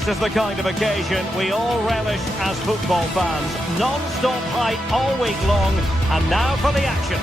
This is the kind of occasion we all relish as football fans. Non-stop hype all week long, and now for the action.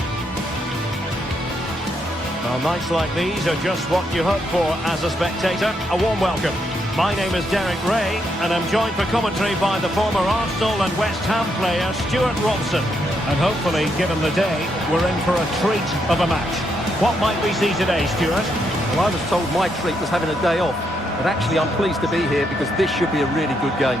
Well, nights like these are just what you hope for as a spectator. A warm welcome. My name is Derek Ray, and I'm joined for commentary by the former Arsenal and West Ham player Stuart Robson. And hopefully, given the day, we're in for a treat of a match. What might we see today, Stuart? Well, I was told my treat was having a day off, but actually I'm pleased to be here because this should be a really good game.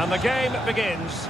And the game begins.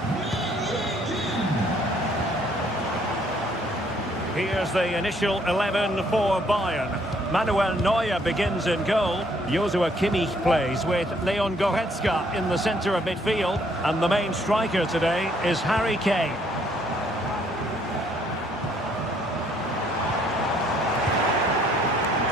Here's the initial 11 for Bayern. Manuel Neuer begins in goal. Joshua Kimmich plays with Leon Goretzka in the centre of midfield. And the main striker today is Harry Kane.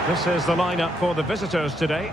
This is the lineup for the visitors today.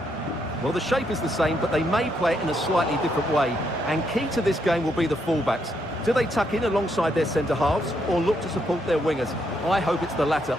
Well, the shape is the same, but they may play it in a slightly different way. And key to this game will be the fullbacks. Do they tuck in alongside their centre-halves or look to support their wingers? I hope it's the latter.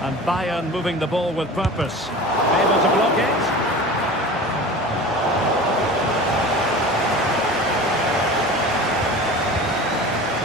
And Bayern moving the ball with purpose. Able to block it.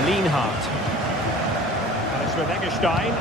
Lienhardt. And it's with Eggestein.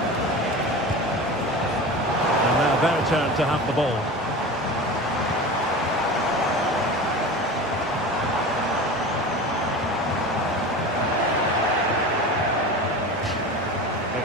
And now their turn to have the ball.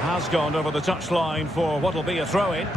Has gone over the touchline for what will be a throw-in.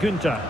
Günther.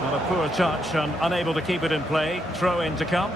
Not a poor touch and unable to keep it in play. Throw-in to come.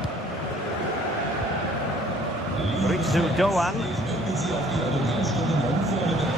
Ritsu Doan.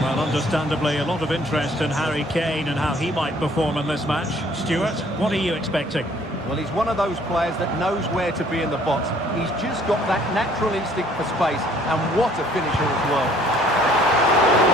Well, understandably, a lot of interest in Harry Kane and how he might perform in this match. Stuart, what are you expecting? Well, he's one of those players that knows where to be in the box. He's just got that natural instinct for space, and what a finisher as well.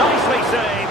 Nicely saved.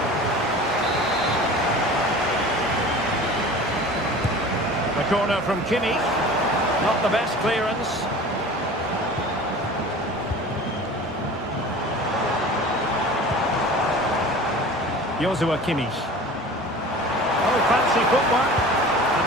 The corner from Kimmich. Not the best clearance. Joshua Kimmich. Oh, fancy footwork.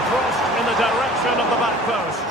Crossed in the direction of the back post.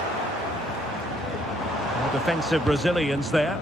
More defensive Brazilians there.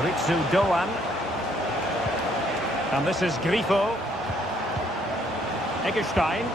Ritsu Doan. And this is Grifo. Eggestein.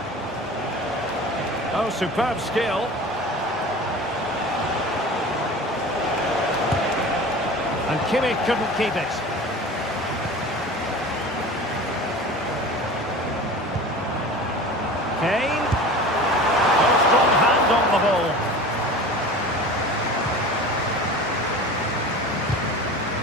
Oh, superb skill. And Kimmich couldn't keep it. Kane. A strong hand on the ball.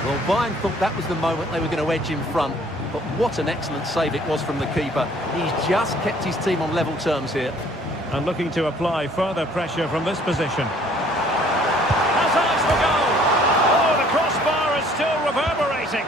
Well, Bayern thought that was the moment they were going to edge in front, but what an excellent save it was from the keeper. He's just kept his team on level terms here. And looking to apply further pressure from this position. Has eyes for goal. Oh, the crossbar is still reverberating.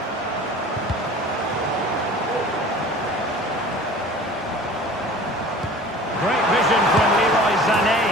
Great vision from Leroy Sané.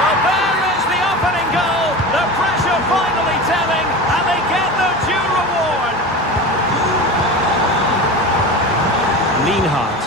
Well, there is the opening goal. The pressure finally telling, and they get their due reward. Lienhardt.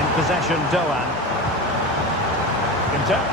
In possession, Doan. Günther.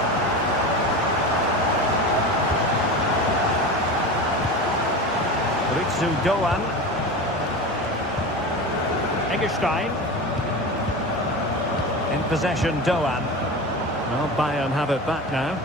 Ritsu Doan. Eggestein. In possession, Doan. Well, Bayern have it back now.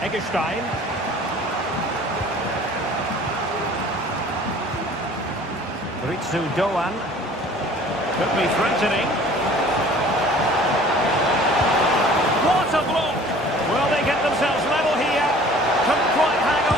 Eggestein. Ritsu Doan. Could be threatening. What a block! Will they get themselves level here? Couldn't quite hang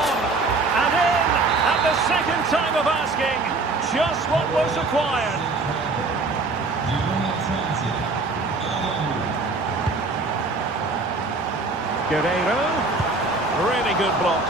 time of asking, just what was required. Guerreiro, really good block.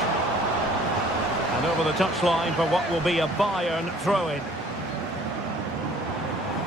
And over the touchline for what will be a Bayern throw-in.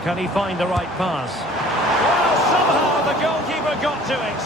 Can he find the right pass? Well, somehow the goalkeeper got to it.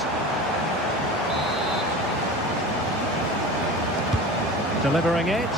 Delivering it.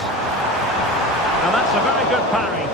And that's a very good parry.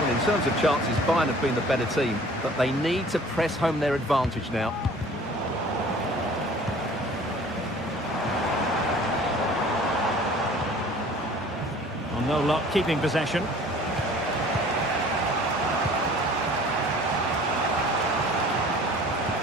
Well, in terms of chances, Bayern have been the better team, but they need to press home their advantage now. Well, no luck keeping possession.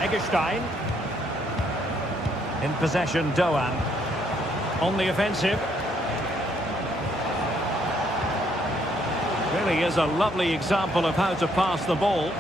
Eggestein. In possession, Doan. On the offensive. Really is a lovely example of how to pass the ball.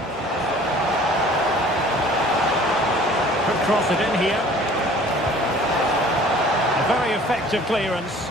Could cross it in here. A very effective clearance.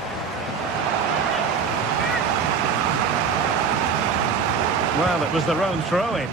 Well, it was their own throw-in.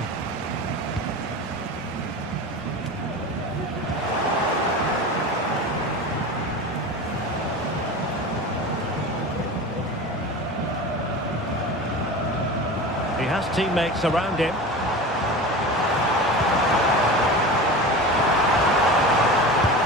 He has teammates around him.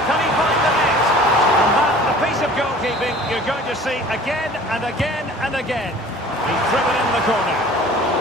Can he find the net? And that, a piece of goalkeeping you're going to see again and again and again. He's driven in the corner.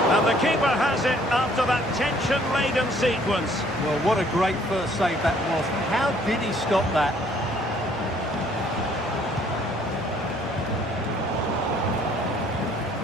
And the keeper has it after that tension-laden sequence. Well, what a great first save that was. How did he stop that?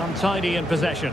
Untidy in possession.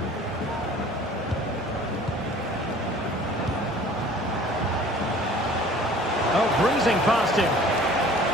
Oh, breezing past him.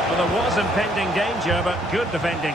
Well, there was impending danger, but good defending.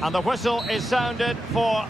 And the whistle is sounded for...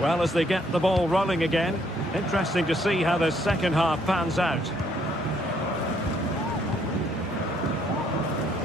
Well, as they get the ball rolling again, interesting to see how the second half pans out.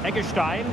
Eggestein.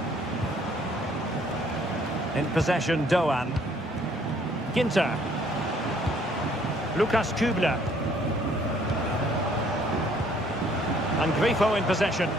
In possession, Doan. Ginter. Lukas Kübler. And Grifo in possession.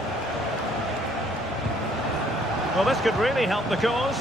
Well, this could really help the cause.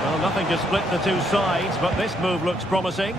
Well, nothing to split the two sides, but this move looks promising.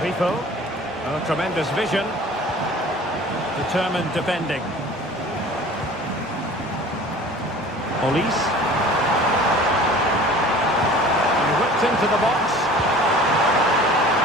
Grifo. Oh, tremendous vision. Determined defending. Olise. He whipped into the box.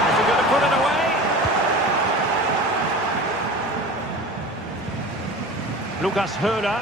Is he going to put it away? Lukas Höhler.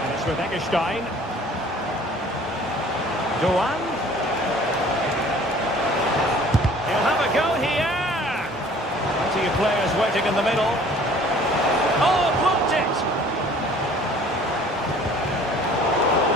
And it's with Eggestein. Doan. He'll have a go here. Plenty of players waiting in the middle. Oh, blocked it!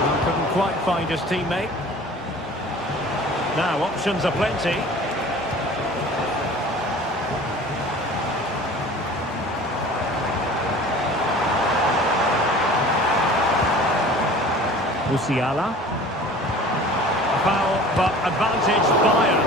Well, couldn't quite find his teammate. Now, options are plenty. Musiala. Foul, but advantage Bayern.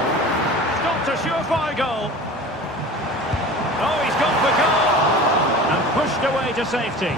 Stopped a surefire goal. Oh, he's gone for goal. And pushed away to safety.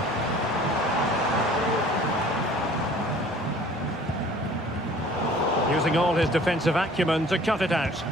Using all his defensive acumen to cut it out.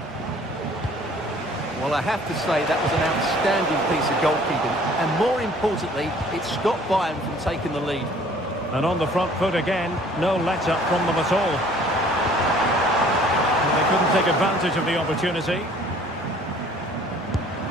Well, I have to say that was an outstanding piece of goalkeeping. And more importantly, it stopped Bayern from taking the lead. And on the front foot again, no let-up from them at all. They couldn't take advantage of the opportunity.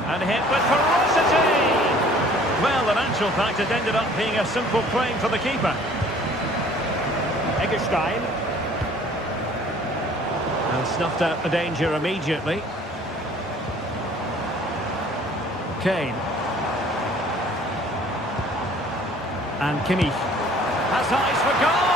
And hit with ferocity! Well, in actual fact, it ended up being a simple claim for the keeper. Eggestein. And snuffed out the danger immediately. Kane. And Kimmich. Has eyes for goal!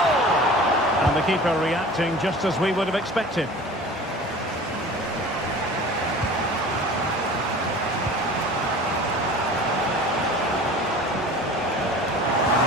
And the keeper reacting just as we would have expected.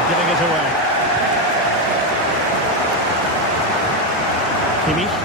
Giving it away. Kimmich.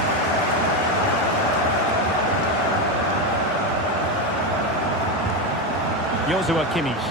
Joshua Kimmich.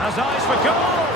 Has eyes for goal!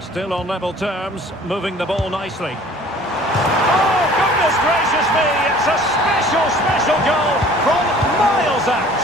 Still on level terms, moving the ball nicely. Oh, goodness gracious me! It's a special goal from miles out.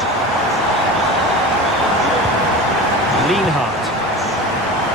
Lienhart.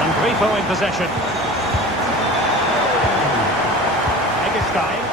And Grifo in possession. Eggestein.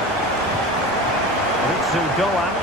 Ritsu Doan.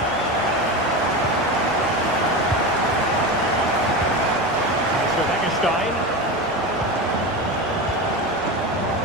With Eggestein.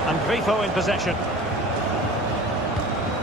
And Grifo in possession.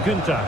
Günther.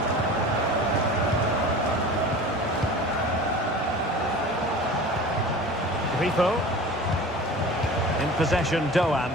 Grifo. In possession, Doan.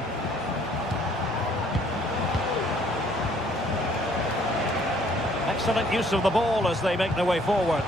Excellent use of the ball as they make their way forward.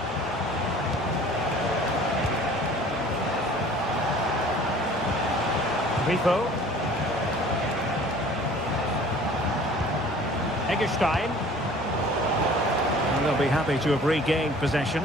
Grifo. Eggestein. And they'll be happy to have regained possession.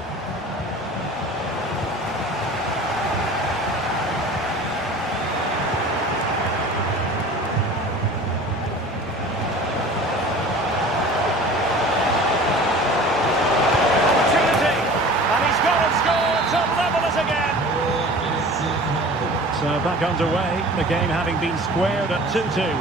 So back underway, the game having been squared at 2-2.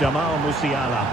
Jamal Musiala.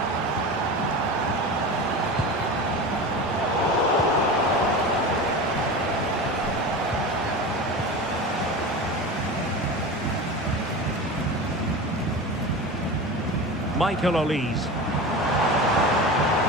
Michael Olise.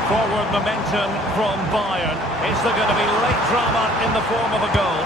Forward momentum from Bayern. Is there going to be late drama in the form of a goal?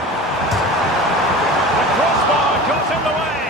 Crossbar got in the way.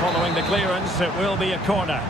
Following the clearance, it will be a corner.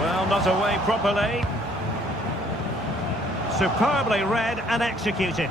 Well, not away properly. Superbly read and executed.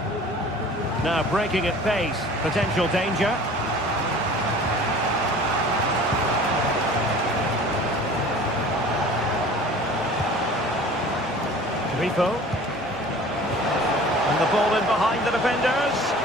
Now breaking at pace. Potential danger. Grifo. And the ball in behind the defenders.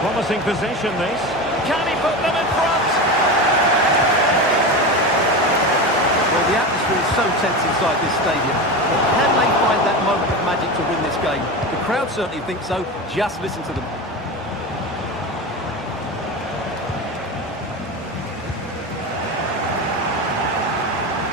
Promising position this. Can he put them in front? Well, the atmosphere is so tense inside this stadium. But can they find that moment of magic to win this game? The crowd certainly think so. Just listen to them.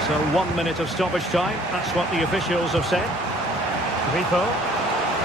So 1 minute of stoppage time. That's what the officials have said. Grifo.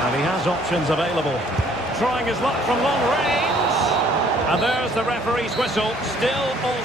And he has options available. Trying his luck from long range. And there's the referee's whistle. Still all...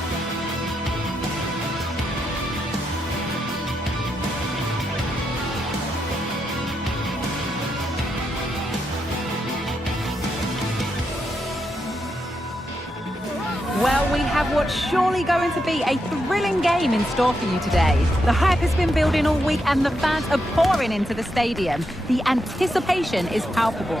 Well, we have what's surely going to be a thrilling game in store for you today. The hype has been building all week and the fans are pouring into the stadium. The anticipation is palpable.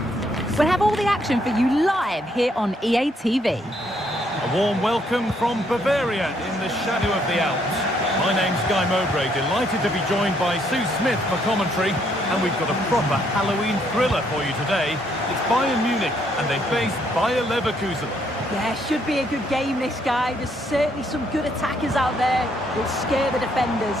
We'll have all the action for you live here on EA TV. A warm welcome from Bavaria in the shadow of the Alps. My name's Guy Mowbray, delighted to be joined by Sue Smith for commentary. And we've got a proper Halloween thriller for you today. It's Bayern Munich and they face Bayer Leverkusen. Yeah, should be a good game, this guy. There's certainly some good attackers out there who'll scare the defenders.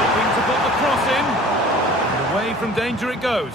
Looking to put the cross in. And away from danger it goes.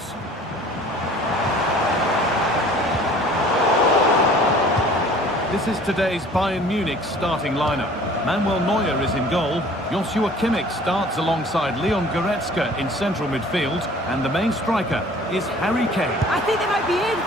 This is today's Bayern Munich starting lineup. Manuel Neuer is in goal. Joshua Kimmich starts alongside Leon Goretzka in central midfield. And the main striker is Harry Kane. I think they might be in.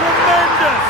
Tremendous!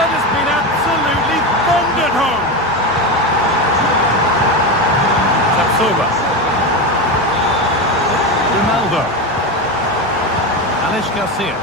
That has been absolutely thundered home. Tapsoba. Ronaldo. Alex Garcia.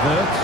Wirtz.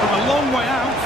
From a long way out.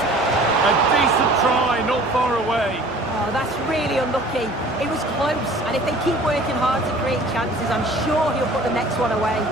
A decent try, not far away. Oh, that's really unlucky. It was close, and if they keep working hard to create chances, I'm sure he'll put the next one away.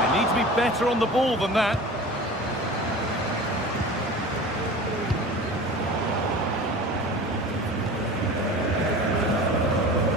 They need to be better on the ball than that.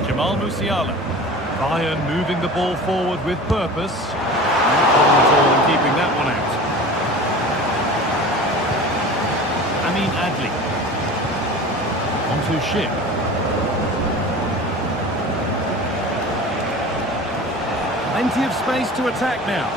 Jamal Musiala. Bayern moving the ball forward with purpose. No problem at all in keeping that one out. Amin Adli. Onto Schick. Plenty of space to attack now.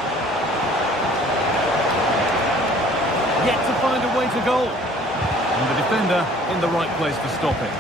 Yet to find a way to goal. And the defender in the right place to stop it.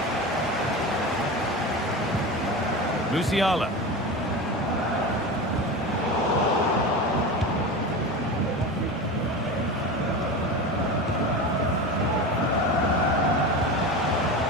Musiala.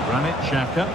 Granit Xhaka.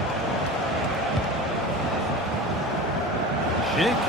Schick.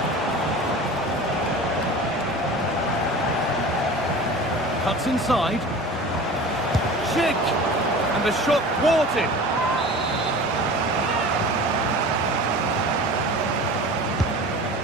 Cuts inside. Schick. And the shot thwarted.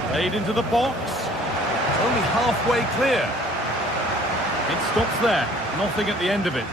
Played into the box. It's only halfway clear. It stops there. Nothing at the end of it.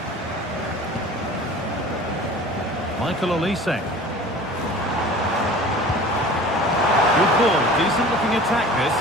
Michael Olise. Good ball. Decent looking attack this.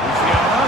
Musiala.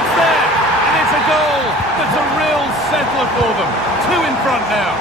It's there! And it's a goal! That's a real settler for them. 2 in front now.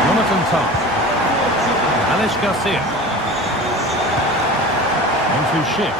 Jonathan Tah. Alex Garcia. Onto Schick.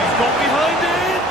He's got behind it!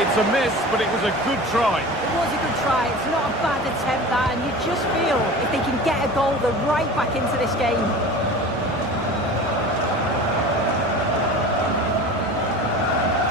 It's a miss, but it was a good try. It was a good try. It's not a bad attempt, that, and you just feel if they can get a goal, they're right back into this game.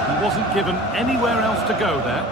He wasn't given anywhere else to go there.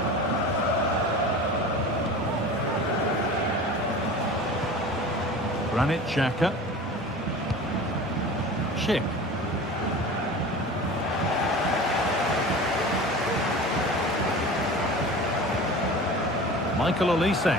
Granit Xhaka. Schick. Michael Olise.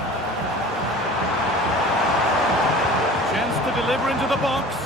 Chance to deliver into the box.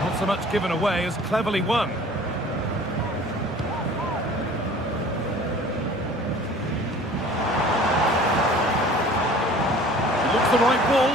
Not so much given away as cleverly won. The right ball.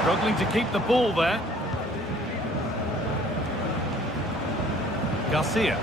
Struggling to keep the ball there. Garcia.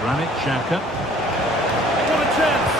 Granit Xhaka. What a chance!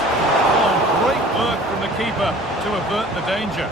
Oh, great work from the keeper to avert the danger.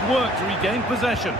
Good work to regain possession.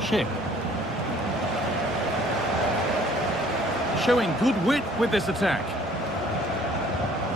Schick. Showing good wit with this attack.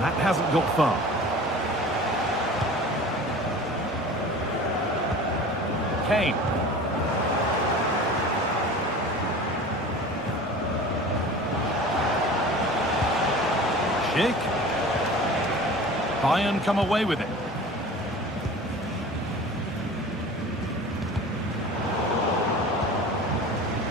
That hasn't got far. Kane. Schick. Bayern come away with it.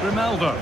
Grimaldo.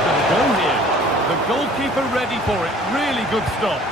Gonna go here. The goalkeeper ready for it. Really good stop.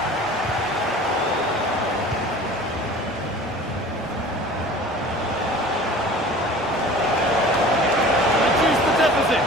Reduce the deficit.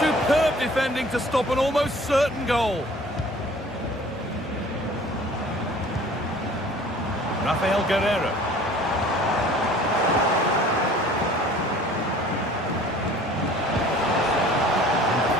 Superb defending to stop an almost certain goal. Rafael Guerreiro.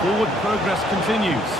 Forward progress continues.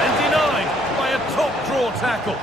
And denied by a top-draw tackle.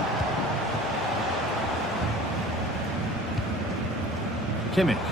Kimmich.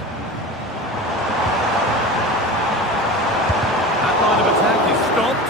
That line of attack is stopped.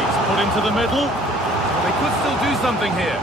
It's put into the middle. They could still do something here.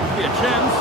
Could be a chance.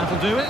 That'll do it.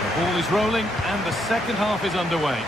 The ball is rolling and the second half is underway.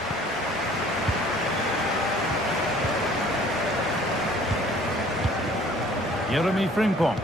Jeremy Frimpong.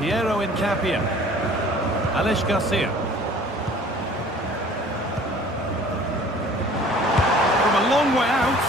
Piero Incapia. Alex Garcia. Long way out.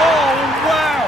Oh, wow!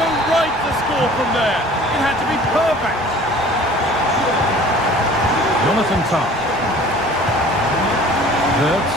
No right to score from there. It had to be perfect. Jonathan Tah. Wirtz.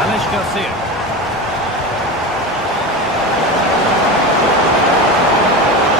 Alex Garcia.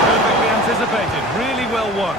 Perfectly anticipated. Really well won.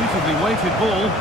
Beautifully weighted ball.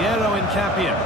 Piero Incapia.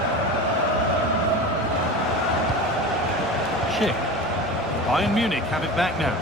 Schick. Bayern Munich have it back now.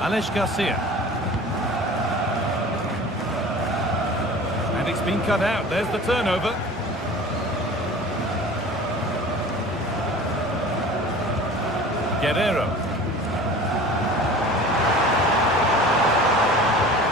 Alex Garcia. And it's been cut out. There's the turnover. Guerreiro.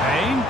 Kane.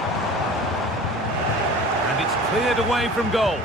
And it's cleared away from goal.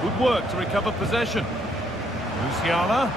Good work to recover possession. Musiala.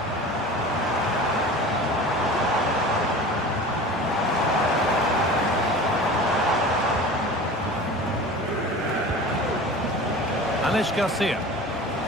Alex Garcia.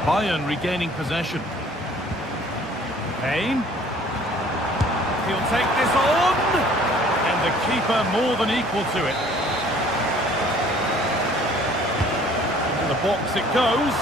Bayern regaining possession. Kane. He'll take this on. And the keeper more than equal to it. Into the box it goes.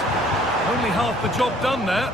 Only half the job done there.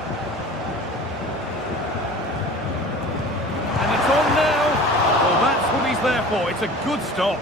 And it's on now. Well, that's what he's there for. It's a good stop.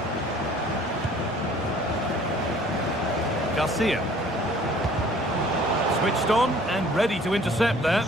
Garcia. Switched on and ready to intercept there.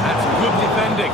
That's good defending.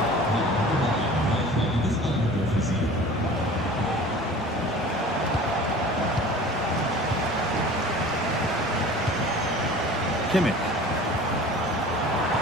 Kimmich.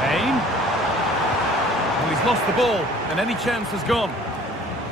Kane. Well, he's lost the ball and any chance has gone.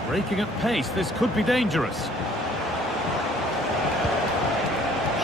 Breaking at pace, this could be dangerous.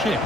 Schick.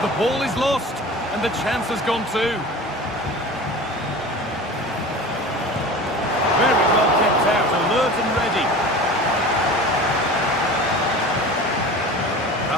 The ball is lost, and the chance has gone too. Very well kept out, alert and ready.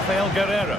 Rafael Guerreiro.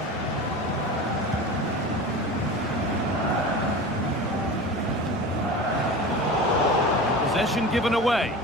Possession given away.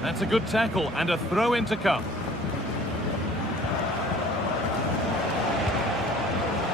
That's a good tackle and a throw-in to come.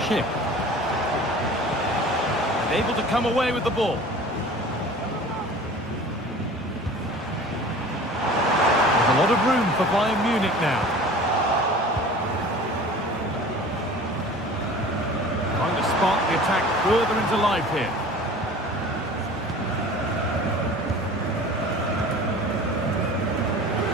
Schick. Able to come away with the ball. There's a lot of room for Bayern Munich now. Trying to spark the attack further into life here.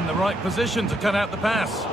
In the right position to cut out the pass.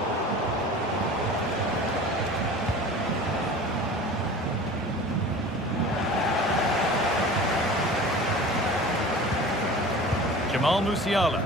Jamal Musiala.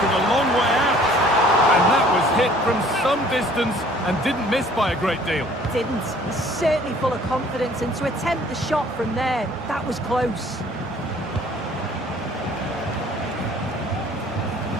From a long way out. And that was hit from some distance and didn't miss by a great deal. Didn't. He's certainly full of confidence, and to attempt the shot from there, that was close.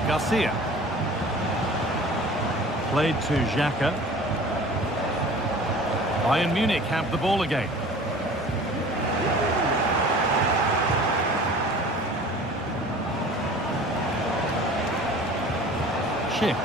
Garcia. Played to Xhaka. Bayern Munich have the ball again. Schick.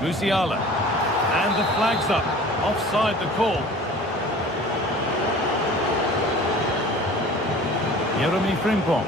Musiala. And the flag's up. Offside the call. Jeremy Frimpong.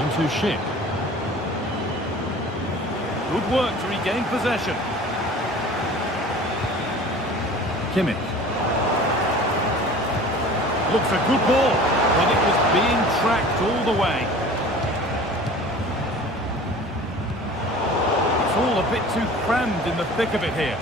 On to Schick. Good work to regain possession. Kimmich. Looks a good ball, but it was being tracked all the way. It's all a bit too crammed in the thick of it here.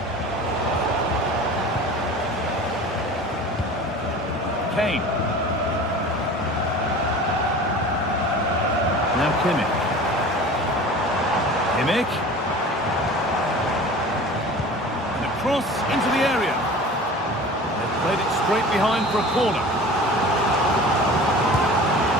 Kane. Now Kimmich. Kimmich. And a cross into the area. Played it straight behind for a corner.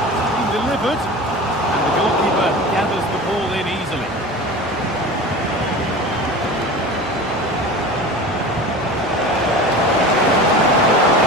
It's been delivered, and the goalkeeper gathers the ball in easily.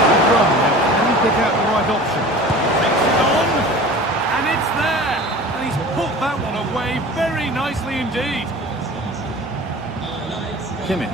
Good run. Now, can he pick out the right option? Takes it on, and it's there. And he's put that one away very nicely indeed. Kimmich.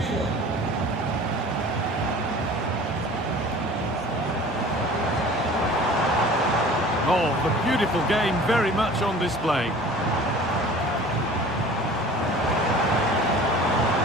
Oh, the beautiful game very much on display.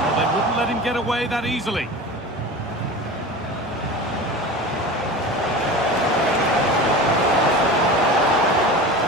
Well, they wouldn't let him get away that easily.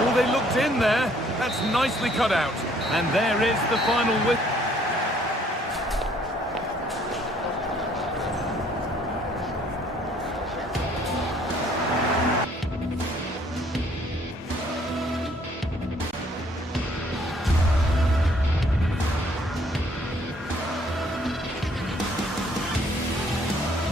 Oh, they looked in there. That's nicely cut out. And there is the final whistle.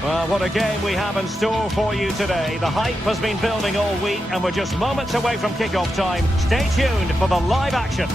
Well, what a game we have in store for you today. The hype has been building all week and we're just moments away from kick-off time. Stay tuned for the live action.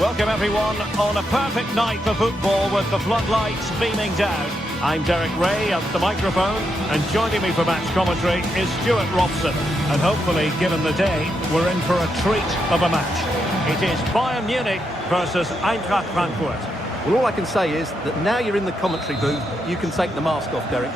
Welcome everyone on a perfect night for football with the floodlights beaming down. I'm Derek Ray at the microphone and joining me for match commentary is Stuart Robson. And hopefully, given the day, we're in for a treat of a match. It is Bayern Munich versus Eintracht Frankfurt. Well, all I can say is that now you're in the commentary booth, you can take the mask off, Derek.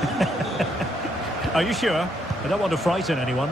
Are you sure? I don't want to frighten anyone.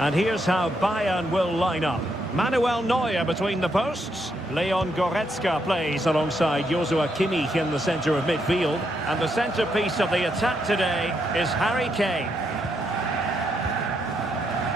And here's how Bayern will line up. Manuel Neuer between the posts. Leon Goretzka plays alongside Joshua Kimmich in the centre of midfield. And the centrepiece of the attack today is Harry Kane.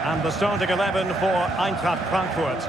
And the starting 11 for Eintracht Frankfurt.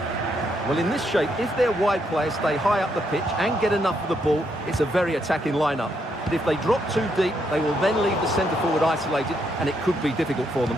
Well, in this shape, if their wide players stay high up the pitch and get enough of the ball, it's a very attacking lineup. But if they drop too deep, they will then leave the centre forward isolated, and it could be difficult for them.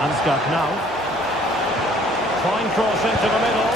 Ansgar Knauf. Fine cross into the middle.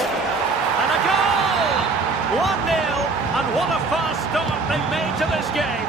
And a goal! 1-0, and what a fast start they've made to this game.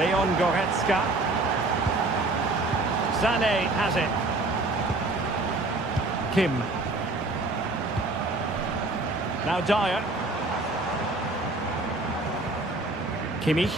Leon Goretzka. Sané has it. Kim. Now Dyer. Kimmich.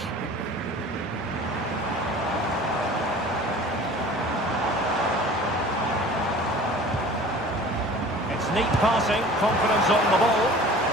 Neat passing, confidence on the ball.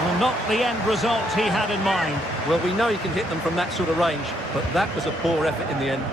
Well, not the end result he had in mind. Well, we know he can hit them from that sort of range, but that was a poor effort in the end.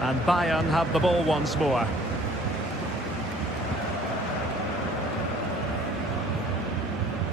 And Bayern have the ball once more.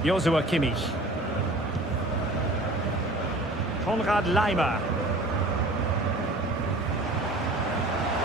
Joshua Kimmich. Konrad Laimer.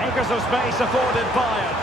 Acres of space afforded Bayern.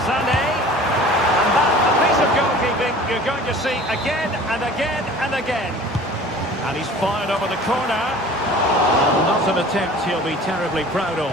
Sané, and that's a piece of goalkeeping you're going to see again and again and again. And he's fired over the corner. Not an attempt he'll be terribly proud of.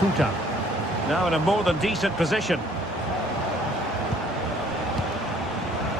Tuta, now in a more than decent position.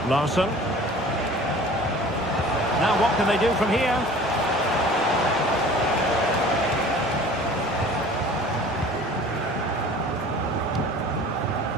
Larsson. Now what can they do from here?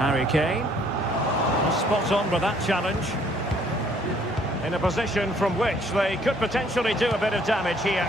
Harry Kane, spot on with that challenge. In a position from which they could potentially do a bit of damage here.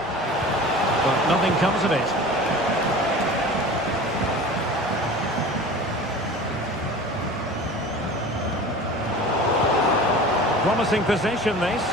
But nothing comes of it. Promising possession, this.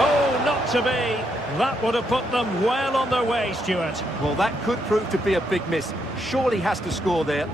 Oh, not to be. That would have put them well on their way, Stuart. Well, that could prove to be a big miss. Surely has to score there.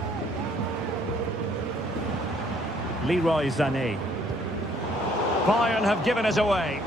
Leroy Sané. Bayern have given us away.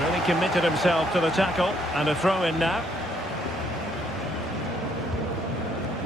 Really committed himself to the tackle, and a throw in now.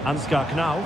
Ansgar Knauf.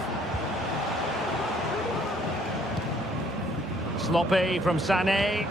Sloppy from Sané.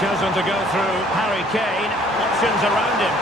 Chosen to go through Harry Kane. Options around him.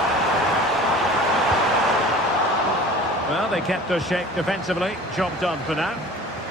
Well, they kept their shape defensively. Job done for now.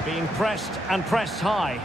Being pressed and pressed high.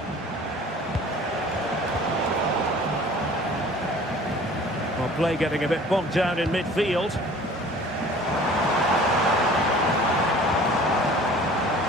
Well, play getting a bit bogged down in midfield.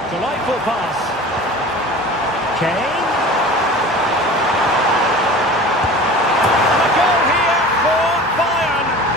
Delightful pass. Kane.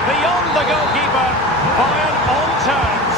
Beyond the goalkeeper, Bayern on terms.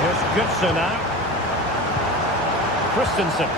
Here's Götze now. Christensen.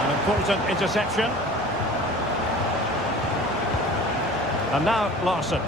An important interception. And now Larsson.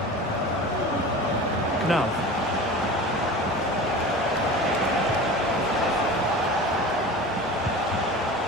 Knauf.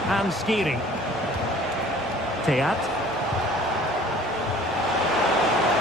And Skiri. Teat.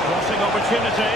Crossing opportunity.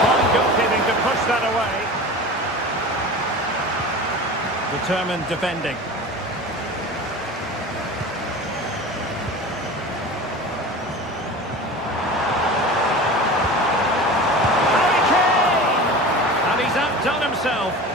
Fine goalkeeping to push that away. Determined defending.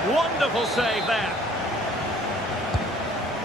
Wonderful save there.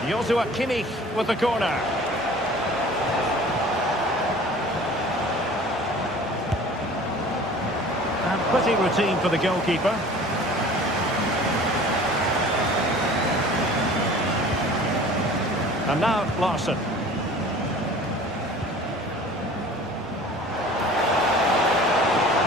Joshua Kimmich with the corner. And pretty routine for the goalkeeper. And now Larsson.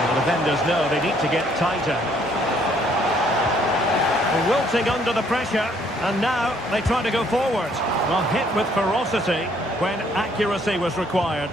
The defenders know they need to get tighter. Wilting under the pressure, and now they try to go forward. Well, hit with ferocity when accuracy was required.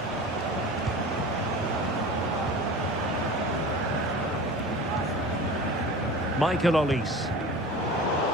Michael Olise.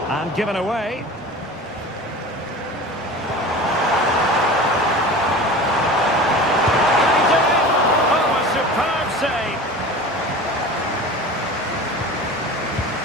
And given away.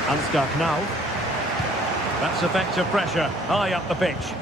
Ansgar Knauf. That's effective pressure, high up the pitch.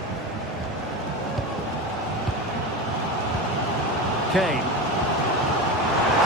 Kane.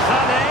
Sané.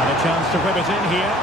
And a chance to whip it in here.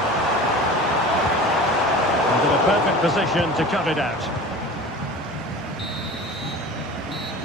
And in a perfect position to cut it out.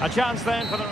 A chance then for the...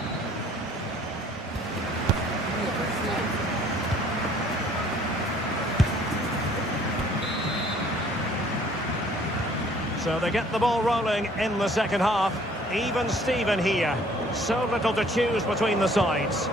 So they get the ball rolling in the second half. Even Steven here. So little to choose between the sides.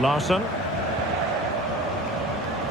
Larsson.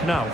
Knauf.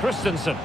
Christensen.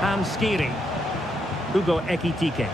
And Skiri. Hugo Ekitike.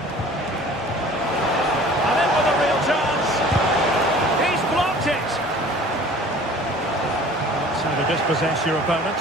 Dispossess your opponent.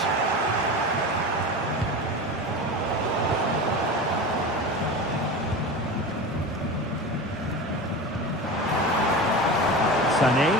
Sané.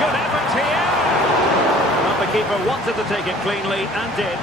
Good effort here. Well, the keeper wanted to take it cleanly and did.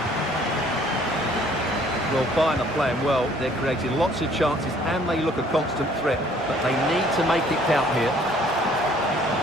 Well, Bayern are playing well. They're creating lots of chances and they look a constant threat. But they need to make it count here.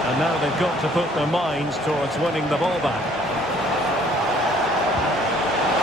And now they've got to put their minds towards winning the ball back.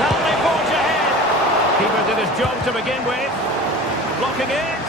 Can they forge ahead? Keeper did his job to begin with. Blocking it.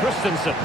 Christensen.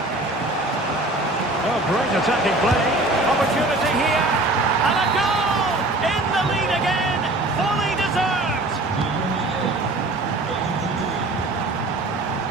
Oh, great attacking play. Opportunity here. And a goal! In the lead again. Fully deserved.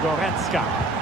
Goretzka.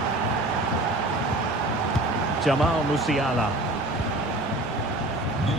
Jamal Musiala.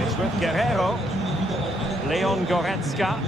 It's with Guerrero. Leon Goretzka.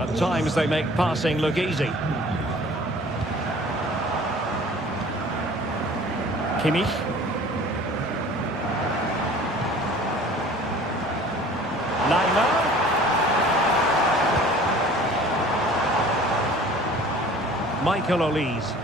At times they make passing look easy. Kimmich. Laimer. Michael Olise.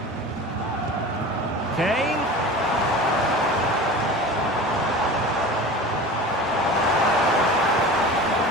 Kane.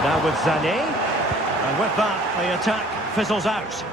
Now with Sané, and with that, the attack fizzles out.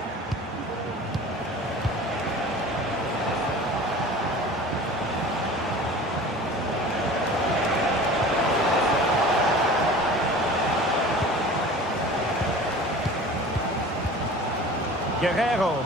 Guerrero.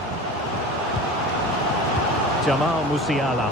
Jamal Musiala.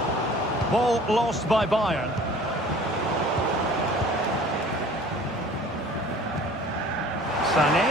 Ball lost by Bayern. Sané.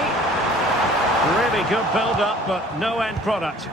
Really good build-up, but no end product.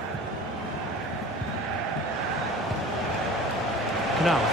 Knauf.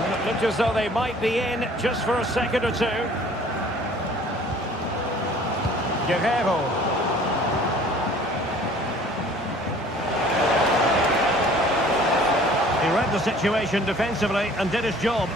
Well, it looked as though they might be in just for a second or two. Guerrero. He read the situation defensively and did his job.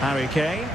Harry Kane.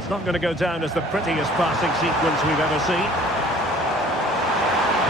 It's not going to go down as the prettiest passing sequence we've ever seen.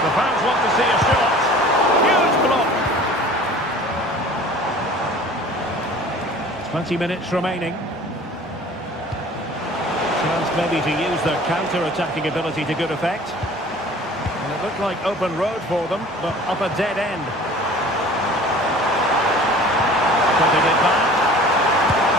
The fans want to see a shot. Huge block. 20 minutes remaining. Chance maybe to use their counter-attacking ability to good effect. And it looked like open road for them, but up a dead end. Putting it back.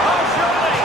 Oh, surely!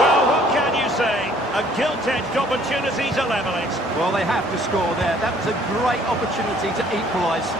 Well, what can you say? A gilt-edged opportunity to level it. Well, they have to score there. That was a great opportunity to equalise.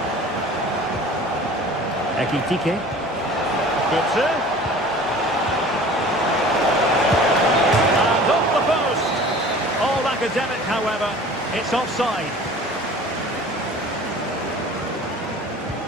Ekitike. Good sir. And off the post. All academic, however. It's offside.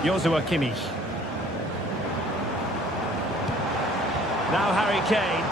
Joshua Kimmich. Now Harry Kane.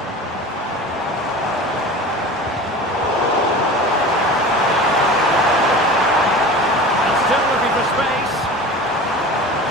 And still looking for space.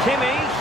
Kimmich.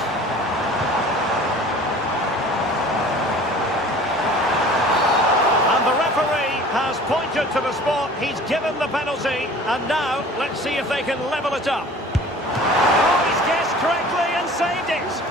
And the referee has pointed to the spot. He's given the penalty. And now, let's see if they can level it up. Oh, he's guessed correctly and saved it.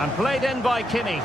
And played in by Kimmich.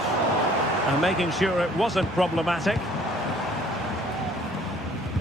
And making sure it wasn't problematic.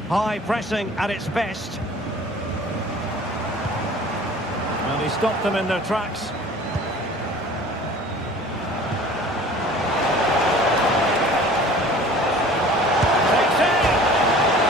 High pressing at its best. And he stopped them in their tracks. Takes it!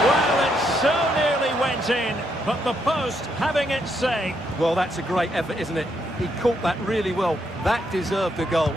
Well, it so nearly went in, but the post having its say. Well, that's a great effort, isn't it? He caught that really well. That deserved a goal.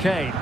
Kane.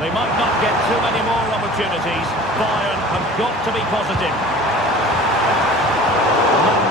They might not get too many more opportunities. Bayern have got to be positive.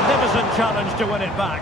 Magnificent challenge to win it back.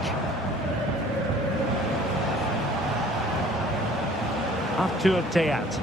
Arthur Theat.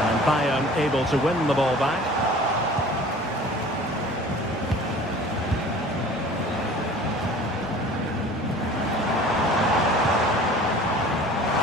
And Bayern able to win the ball back.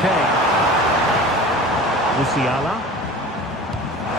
Kane. Musiala.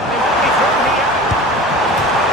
They might be through here.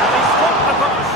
And he struck the post.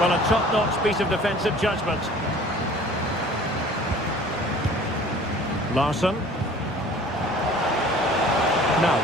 Well, a top-notch piece of defensive judgment. Larsson. Now.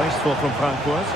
Wasteful from Frankfurt.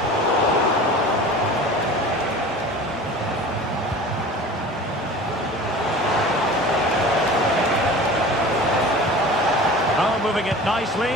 Moving it nicely.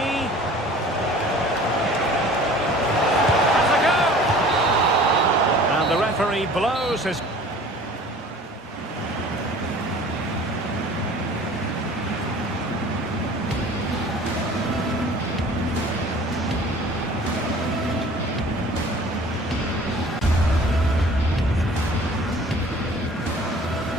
Has a go. And the referee blows his...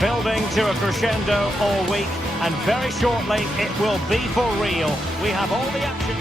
Building to a crescendo all week, and very shortly it will be for real. We have all the action.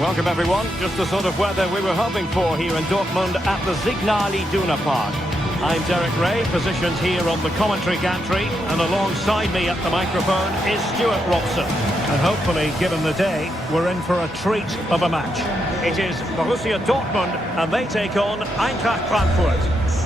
Welcome everyone, just the sort of weather we were hoping for here in Dortmund at the Signal Iduna Park. I'm Derek Ray, positioned here on the commentary gantry, and alongside me at the microphone is Stuart Robson. And hopefully, given the day, we're in for a treat of a match. It is Borussia Dortmund, and they take on Eintracht Frankfurt.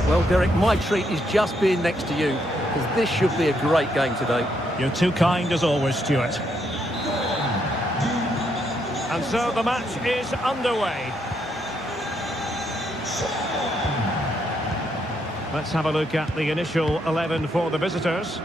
Well, Derek, my treat is just being next to you, because this should be a great game today. You're too kind as always, Stuart. And so the match is underway. Let's have a look at the initial 11 for the visitors.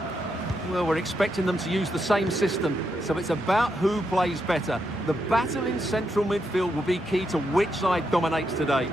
Well, we're expecting them to use the same system, so it's about who plays better. The battle in central midfield will be key to which side dominates today.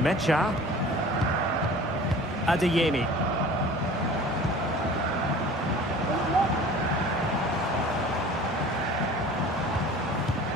Mecha. Adeyemi.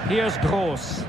Here's Gross.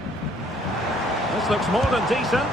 This looks more than decent.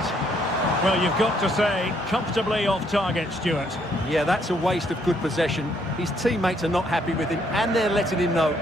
Well, you've got to say, comfortably off target, Stuart. Yeah, that's a waste of good possession. His teammates are not happy with him, and they're letting him know.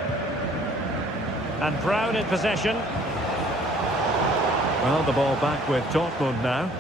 And Brown in possession. Well, the ball back with Dortmund now.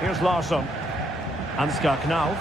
Here's Larsson. Ansgar Knauf.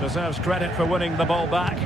Deserves credit for winning the ball back.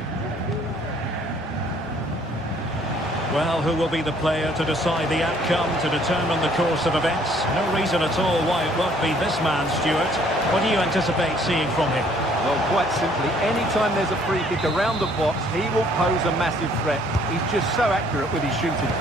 Well, who will be the player to decide the outcome, to determine the course of events? No reason at all why it won't be this man, Stuart. What do you anticipate seeing from him? Well, quite simply, anytime there's a free kick around the box, he will pose a massive threat. He's just so accurate with his shooting.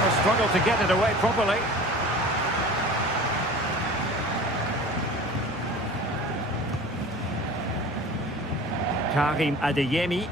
He'll struggle to get it away properly. Karim Adeyemi.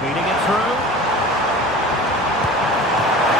Feeding it through.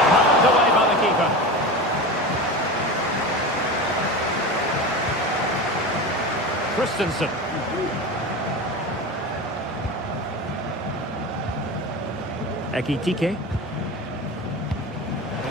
Pulled away by the keeper. Christensen. Ekitike.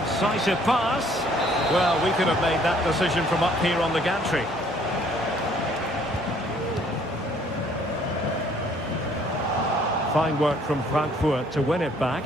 Incisive pass. Well, we could have made that decision from up here on the gantry. Fine work from Frankfurt to win it back.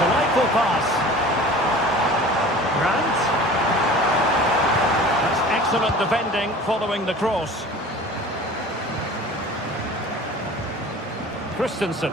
Delightful pass. Grant. That's excellent defending following the cross. Christensen.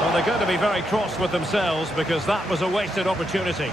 Well, they're going to be very cross with themselves because that was a wasted opportunity.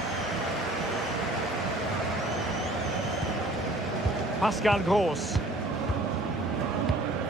Pascal Gross.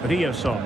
Ryerson.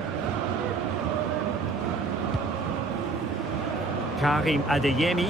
Karim Adeyemi.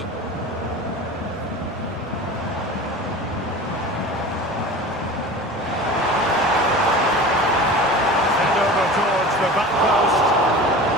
Send over towards the back post.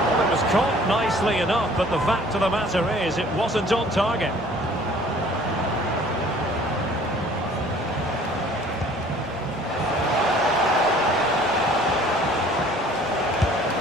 Well, it was caught nicely enough, but the fact of the matter is it wasn't on target.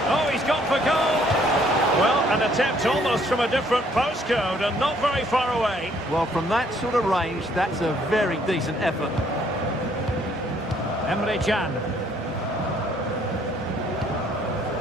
Oh, he's gone for goal. Well, an attempt almost from a different postcode and not very far away. Well, from that sort of range, that's a very decent effort. Emre Can.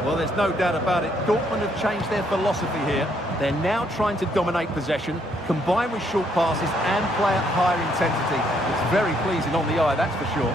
Well, there's no doubt about it. Dortmund have changed their philosophy here. They're now trying to dominate possession, combine with short passes and play at higher intensity. It's very pleasing on the eye, that's for sure.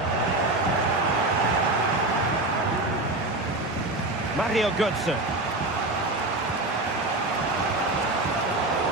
Mario Götze.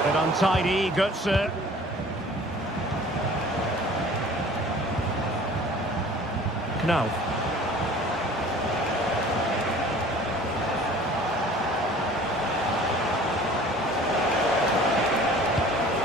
Bit untidy, Götze. Knauf.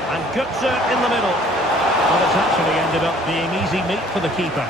And Götze in the middle. Well, it's actually ended up being easy meat for the keeper.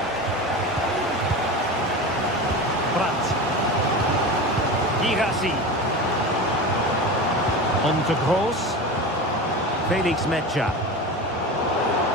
Brandt. Girassi. On to Gross. Felix Mecha.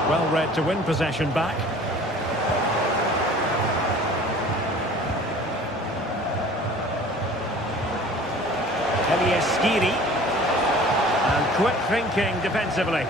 Well read to win possession back. Elias Skiri. And quick thinking defensively.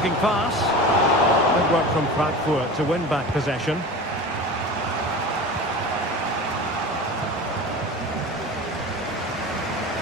looking pass. Good work from Frankfurt to win back possession.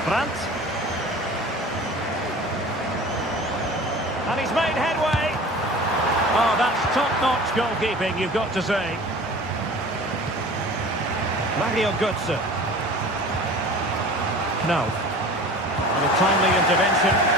Brandt. And he's made headway. Oh, that's top-notch goalkeeping, you've got to say. Mario Götze. No. And a timely intervention.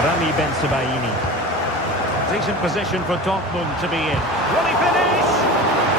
Rami Ben-Sebaini. Decent position for Dortmund to be in. Will he finish?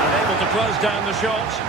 And able to close down the shot.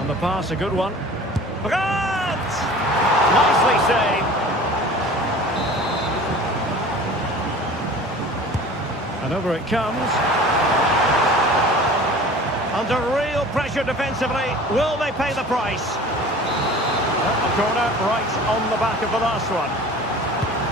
And the pass, a good one. Brandt! Nicely saved. And over it comes. Under real pressure defensively. Will they pay the price? A corner right on the back of the last one.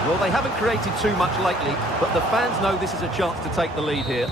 Well, they haven't created too much lately, but the fans know this is a chance to take the lead here.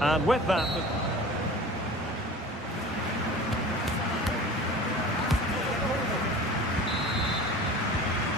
And with that...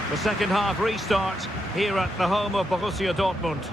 the second half restart here at the home of Borussia Dortmund.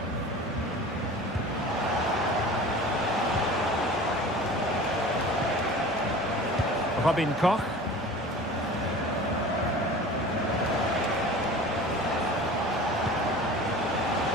Robin Koch.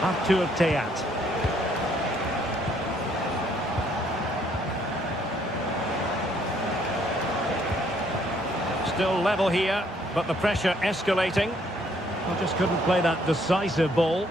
Arthur Theat. Still level here, but the pressure escalating. I just couldn't play that decisive ball.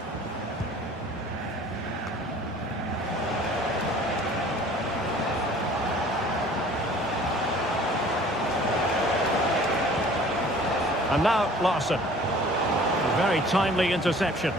And now Larson. A very timely interception.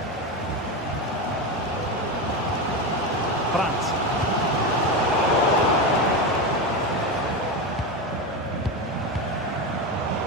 Brandt.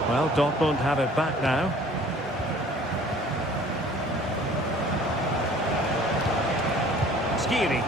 Well, Dortmund have it back now. Skiri.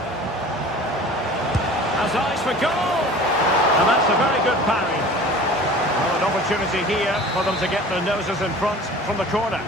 Has eyes for goal. And that's a very good parry. Well, an opportunity here for them to get their noses in front from the corner. A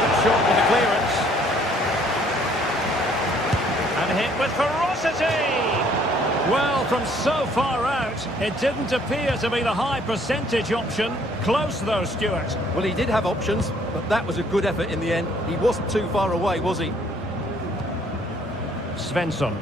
bit short with the clearance. And hit with ferocity. Well, from so far out, it didn't appear to be the high percentage option. Close though, Stuart. Well, he did have options, but that was a good effort in the end. He wasn't too far away, was he? Svensson.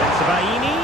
Ben-Sebaini.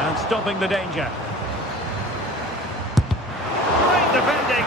And stopping the danger. Great defending.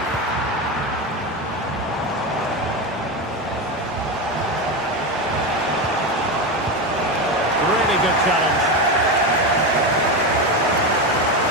Really good challenge.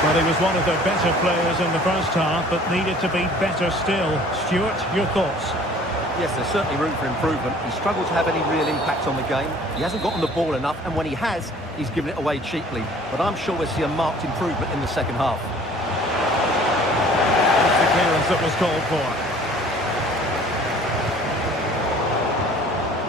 Well, he was one of the better players in the first half, but needed to be better still. Stuart, your thoughts? Yes, there's certainly room for improvement. He struggled to have any real impact on the game. He hasn't gotten the ball enough, and when he has, he's given it away cheaply. But I'm sure we'll see a marked improvement in the second half. That's the clearance that was called for.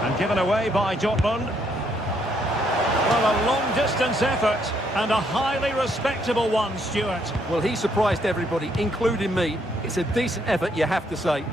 And given away by Dortmund. Well, a long-distance effort, and a highly respectable one, Stuart. Well, he surprised everybody, including me. It's a decent effort, you have to say.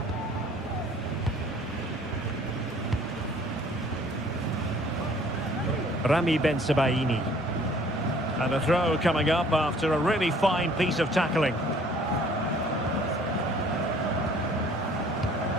Rami Ben-Sebaini. And a throw coming up after a really fine piece of tackling.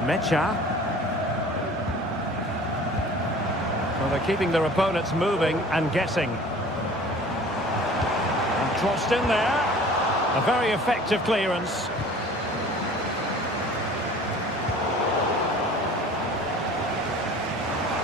Mecha. Well, they're keeping their opponents moving and guessing. And crossed in there. A very effective clearance.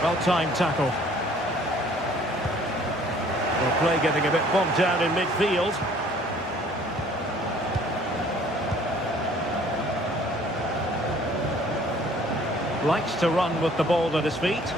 Well-timed tackle. Well, play getting a bit bogged down in midfield. Likes to run with the ball at his feet.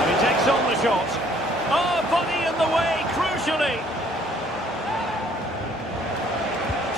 And he takes on the shot. Oh, body in the way, crucially.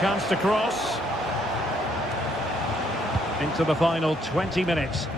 Chance to cross. into the final 20 minutes.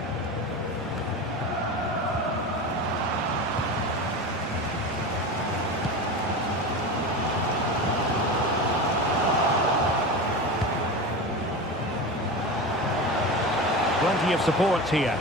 Plenty of support here.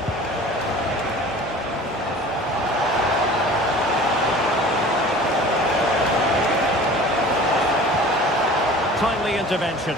Timely intervention.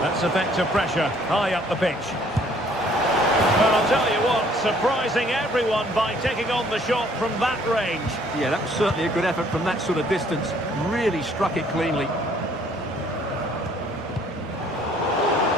That's effective pressure, high up the pitch. Well, I'll tell you what, surprising everyone by taking on the shot from that range. Yeah, that was certainly a good effort from that sort of distance. Really struck it cleanly.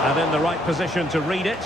And in the right position to read it.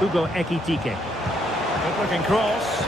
Hugo Ekitike. Good looking cross.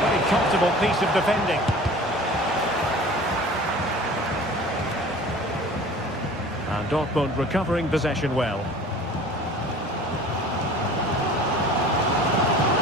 Very comfortable piece of defending. And Dortmund recovering possession well.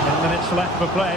10 minutes left for play.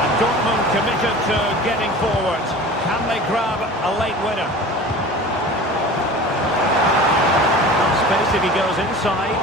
And Dortmund committed to getting forward. Can they grab a late winner? Space if he goes inside.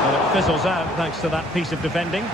Well, it fizzles out thanks to that piece of defending.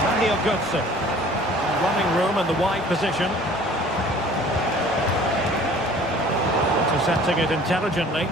Daniel Götze. Running room in the wide position. Intercepting it intelligently.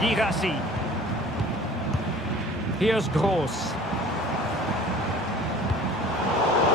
Girassi. Here's Gross.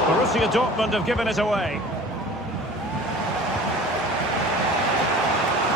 Borussia Dortmund have given it away.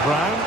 Brown.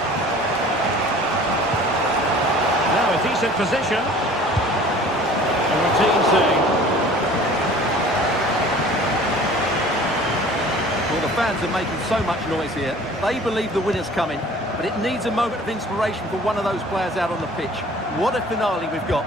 Now a decent position. A routine save. Well, the fans are making so much noise here. They believe the winner's coming, but it needs a moment of inspiration for one of those players out on the pitch. What a finale we've got.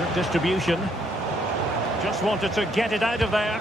Good distribution. Just wanted to get it out of there.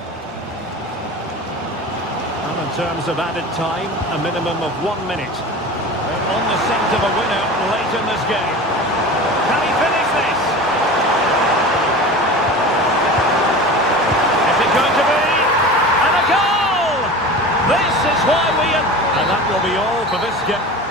And in terms of added time, a minimum of 1 minute. They're on the scent of a winner late in this game. Can he finish this? Is it going to be? And a goal! This is why we... And that will be all for this game.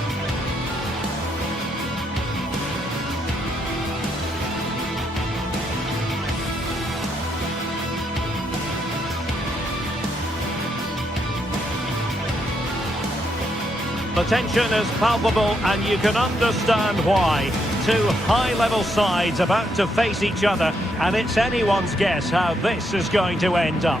The tension is palpable and you can understand why. Two high-level sides about to face each other, and it's anyone's guess how this is going to end up.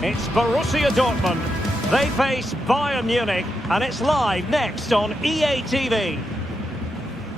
It's Borussia Dortmund. They face Bayern Munich, and it's live next on EA TV.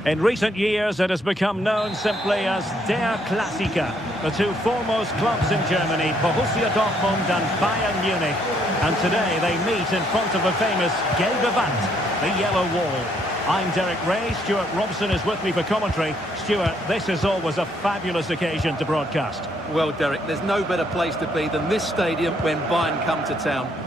In recent years, it has become known simply as Der Klassiker, the two foremost clubs in Germany, Borussia Dortmund and Bayern Munich. And today they meet in front of the famous Gelbe Wand, the yellow wall. I'm Derek Ray. Stuart Robson is with me for commentary. Stuart, this is always a fabulous occasion to broadcast. Well, Derek, there's no better place to be than this stadium when Bayern come to town.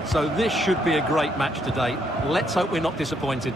So this should be a great match today. Let's hope we're not disappointed.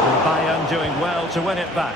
And Bayern doing well to win it back.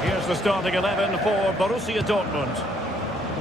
Here's the starting 11 for Borussia Dortmund.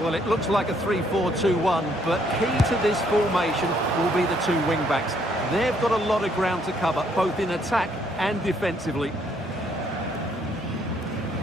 Well, it looks like a 3-4-2-1, but key to this formation will be the two wing-backs. They've got a lot of ground to cover, both in attack and defensively.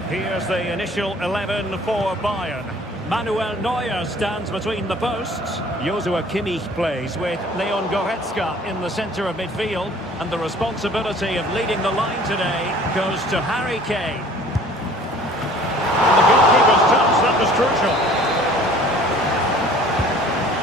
Here's the initial 11 for Bayern. Manuel Neuer stands between the posts. Joshua Kimmich plays with Leon Goretzka in the centre of midfield. And the responsibility of leading the line today goes to Harry Kane. And the goalkeeper's touch, that was crucial.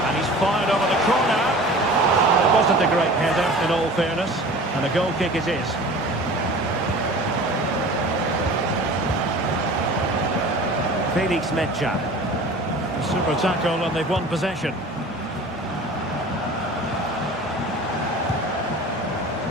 And he's fired over the corner. It wasn't a great header, in all fairness. And a goal kick it is. Felix Mecha. A super tackle and they've won possession.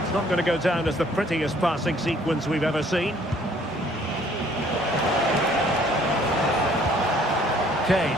It's not going to go down as the prettiest passing sequence we've ever seen. Kane.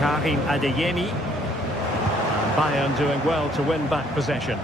Karim Adeyemi. And Bayern doing well to win back possession.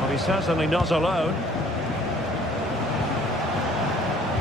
Well, he's certainly not alone.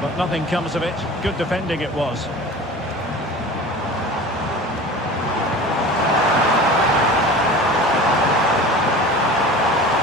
But nothing comes of it. Good defending it was. The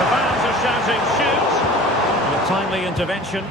fans are shouting, shoot! And a timely intervention.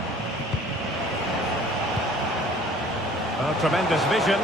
Oh, tremendous vision.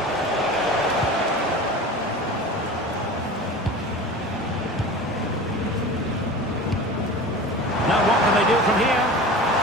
Now what can they do from here?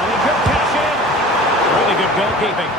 And he could cash in. Really good goalkeeping.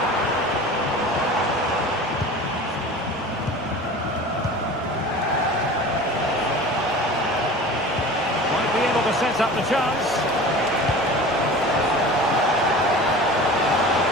Might be able to set up the chance.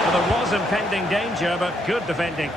Well, there was impending danger, but good defending.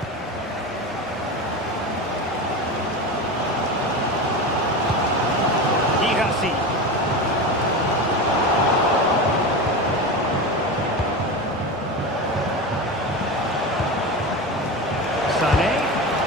Girassi.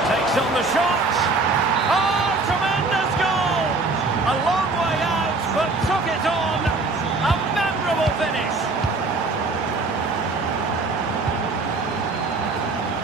Takes on the shot. Oh, tremendous goal! A long way out, but took it on. A memorable finish.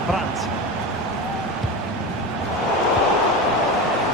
Brandt.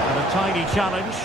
And a tidy challenge.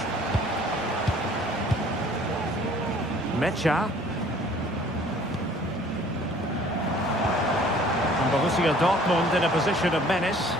Mecha. And Borussia Dortmund in a position of menace.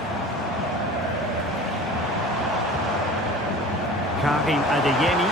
Karim Adeyemi.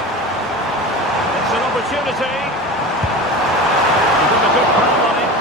It's an opportunity. He's got a good grab on it.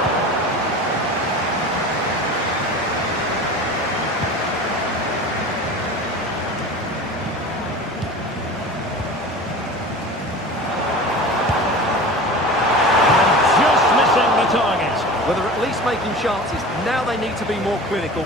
And just missing the target. Well, they're at least making chances. Now they need to be more clinical.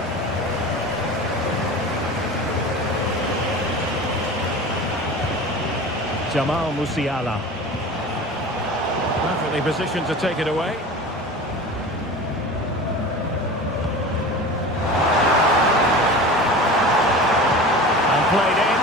Jamal Musiala. Perfectly positioned to take it away. And played in.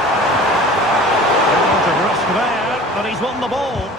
Element of risk there, but he's won the ball.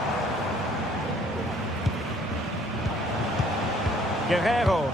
Guerrero.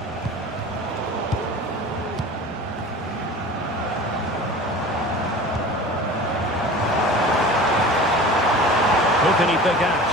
Who can he pick out?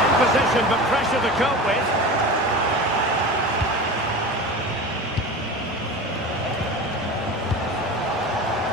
In possession, but pressure to cope with.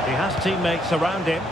He has teammates around him.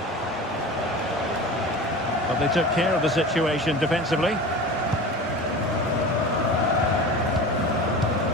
But they took care of the situation defensively.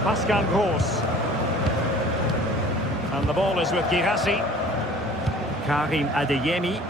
Pascal Gross. And the ball is with Girassi. Karim Adeyemi.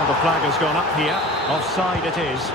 The flag has gone up here. Offside it is.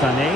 Sané.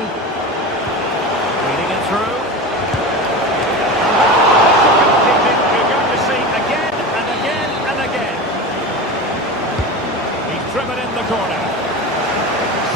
Reading it through. You're going to see again and again and again. He's driven in the corner.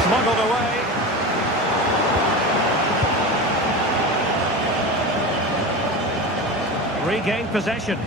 Smuggled away. Regained possession.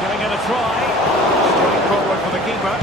Giving it a try. Straight forward for the keeper.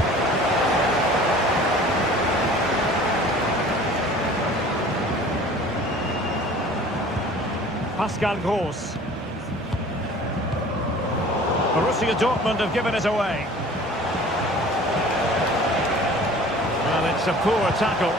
Pascal Gross. Borussia Dortmund have given it away. Well, it's a poor tackle.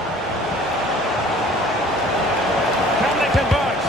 Can they convert?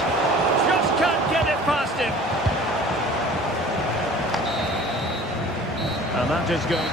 Just can't get it past him. And that is good.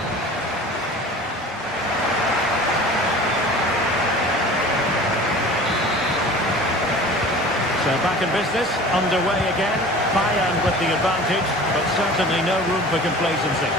So back in business, underway again. Bayern with the advantage, but certainly no room for complacency.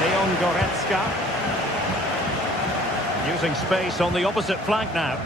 Leon Goretzka. Using space on the opposite flank now.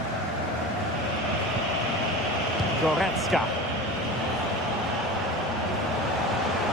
Goretzka.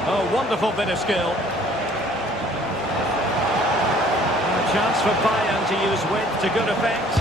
Oh, wonderful bit of skill. And a chance for Bayern to use width to good effect.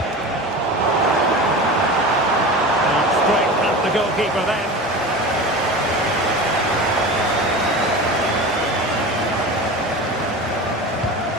Straight at the goalkeeper then.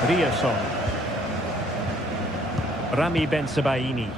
Rierson. Rami Bensebaini.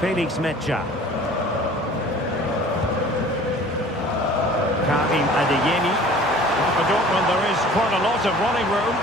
Felix Mecha. Karim Adeyemi. For Dortmund there is quite a lot of running room.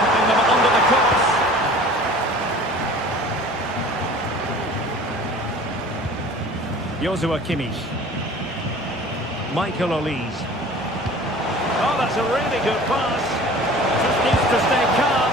Putting them under the course. Joshua Kimmich. Michael Olise. Oh, that's a really good pass. Just needs to stay calm.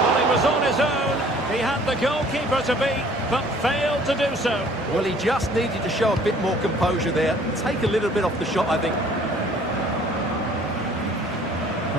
Well, he was on his own. He had the goalkeeper to beat, but failed to do so. Well, he just needed to show a bit more composure there. Take a little bit off the shot, I think.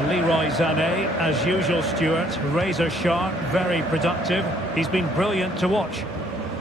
Leroy Sané, as usual, Stuart, razor sharp, very productive. He's been brilliant to watch.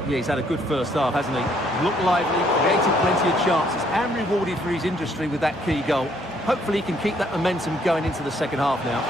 Yeah, he's had a good first half, hasn't he? Looked lively, created plenty of chances and rewarded for his industry with that key goal. Hopefully he can keep that momentum going into the second half now.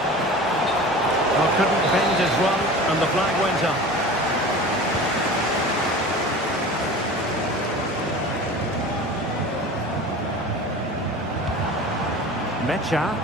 Well, couldn't bend his run and the flag went up. Mecha.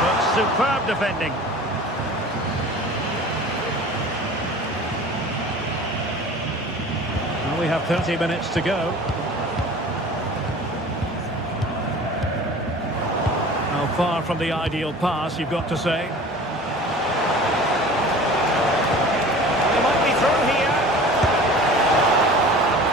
But superb defending. We have 30 minutes to go. Now, far from the ideal pass, you've got to say. They might be through here.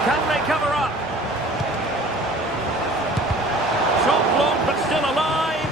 Can they cover up? Shot blocked, but still alive.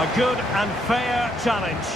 A good and fair challenge.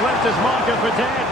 Left his marker for dead.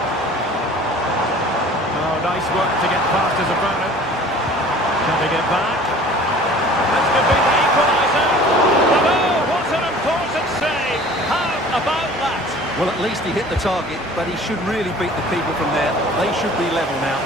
Oh, nice work to get past his opponent. Can they get back? This could be the equaliser. But oh, what an important save. How about that? Well, at least he hit the target, but he should really beat the keeper from there. They should be level now.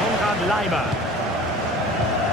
Konrad Leimer.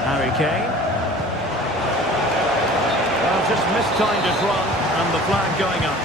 Harry Kane. Just mistimed his run and the flag going up.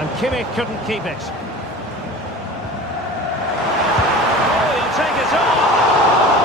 And Kimmich couldn't keep it. Oh, he'll take it on.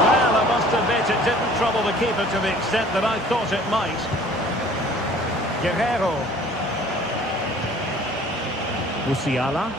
Well, I must admit it didn't trouble the keeper to the extent that I thought it might. Guerrero. Musiala.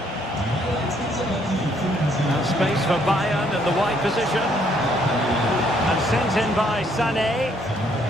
Now space for Bayern in the wide position. And sent in by Sané.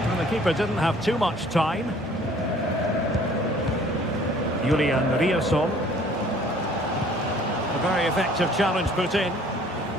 Well, the goalkeeper didn't have too much time. Julian Rierson. A very effective challenge put in.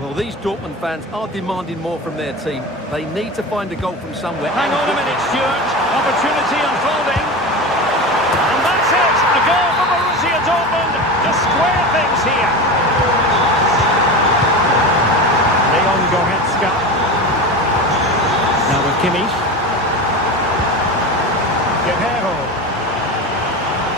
Well, these Dortmund fans are demanding more from their team. They need to find a goal from somewhere. Hang on a minute, Stuart. Opportunity unfolding. And that's it. A goal for Borussia Dortmund to square things here. Leon Goretzka. Now with Kimmich. Guerrero.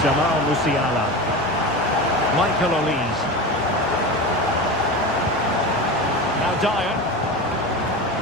Jamal Musiala. Michael Olise. Now Dyer.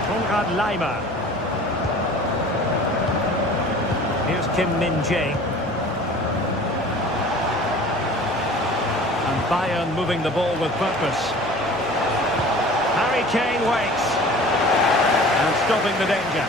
Konrad Laimer. Here's Kim Min-jae. And Bayern moving the ball with purpose. Harry Kane waits. And stopping the danger.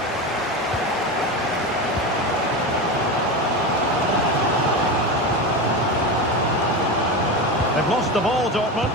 They've lost the ball, Dortmund.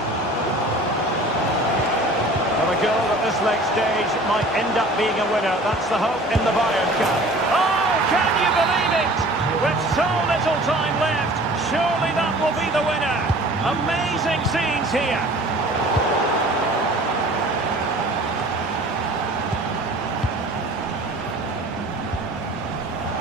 Well, a goal at this late stage might end up being a winner. That's the hope in the Bayern camp. Oh, can you believe it? With so little time left, surely that will be the winner. Amazing scenes here.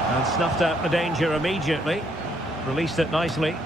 And snuffed out the danger immediately. Released it nicely.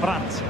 Brandt.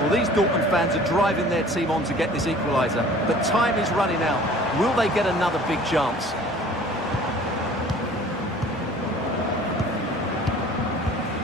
Well, these Dortmund fans are driving their team on to get this equaliser, but time is running out. Will they get another big chance?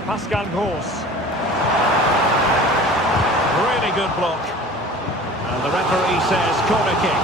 Pascal Gross. Really good block. And the referee says corner kick.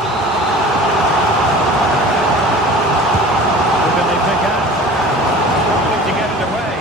Who can they pick out? Struggling to get it away.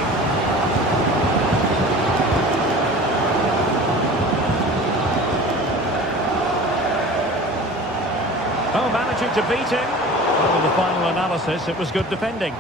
Oh, managing to beat him. Well, with the final analysis, it was good defending.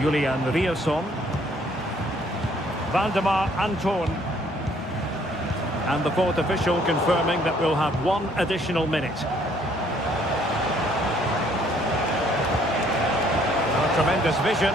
Julian Rierson. Valdemar Anton. And the fourth official confirming that we'll have one additional minute. Oh, tremendous vision.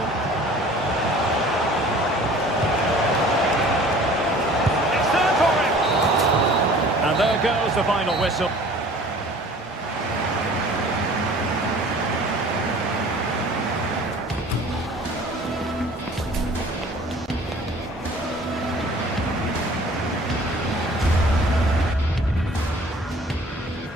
It's there for him. And there goes the final whistle.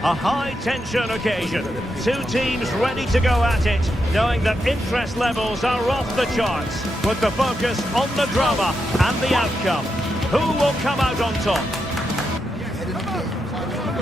A high-tension occasion. Two teams ready to go at it, knowing that interest levels are off the charts, with the focus on the drama and the outcome. Who will come out on top?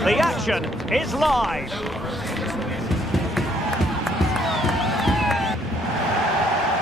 The action is live.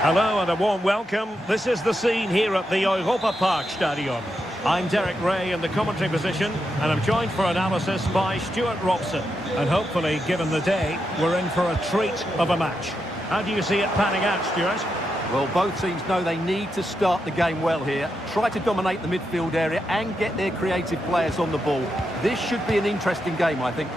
Hello and a warm welcome. This is the scene here at the Europa Park Stadion. I'm Derek Ray in the commentary position, and I'm joined for analysis by Stuart Robson. And hopefully, given the day, we're in for a treat of a match. How do you see it panning out, Stuart? Well, both teams know they need to start the game well here. Try to dominate the midfield area and get their creative players on the ball. This should be an interesting game, I think.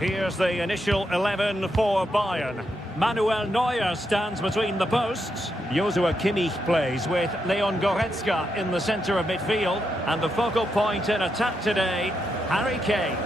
Here's the initial 11 for Bayern. Manuel Neuer stands between the posts. Joshua Kimmich plays with Leon Goretzka in the centre of midfield. And the focal point in attack today, Harry Kane.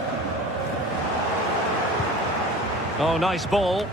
Oh, nice ball.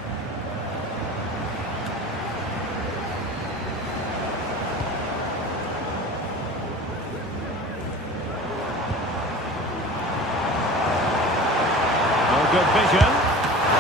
Oh, good vision.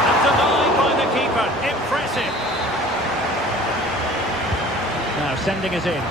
And denied by the keeper. Impressive. Now sending it in.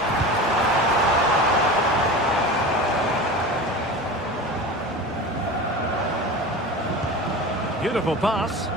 Beautiful pass.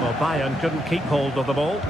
Well, Bayern couldn't keep hold of the ball.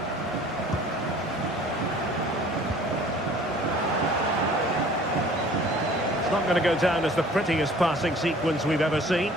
It's not going to go down as the prettiest passing sequence we've ever seen.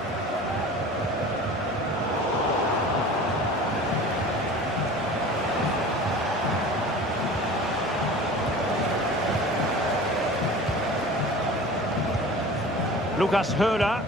Lucas Höder.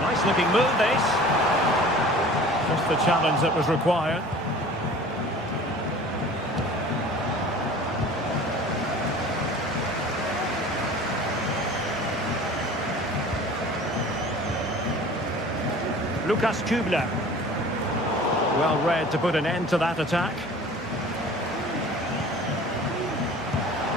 Nice looking move, this. Just the challenge that was required. Lucas Kübler. Well read to put an end to that attack.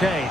Kane.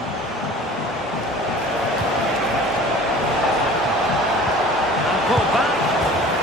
And pulled back.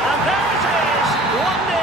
And there it is! 1-0.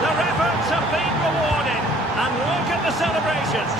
Their efforts have been rewarded. And look at the celebrations.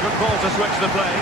Good ball to switch the play.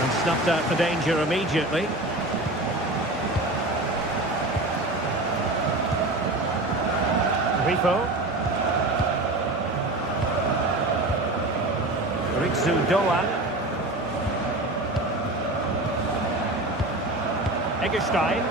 And snuffed out the danger immediately. Grifo. Ritsu Doan. Eggestein.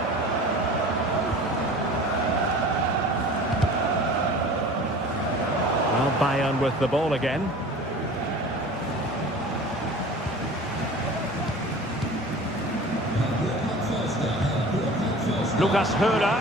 Well, Bayern with the ball again. Lucas Höder.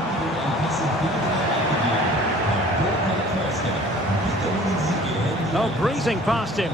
Oh, breezing past him.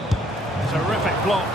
Terrific block.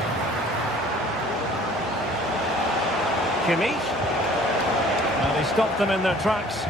Kimmich. Well, he stopped them in their tracks.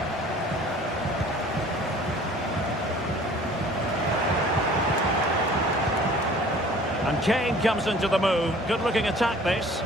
And Kane comes into the move. Good-looking attack, this.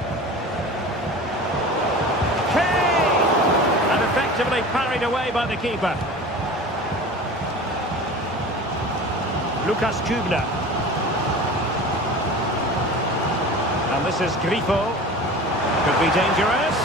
Effectively parried away by the keeper. Lucas Kübler. And this is Grifo. Could be dangerous.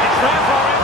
It's there for him.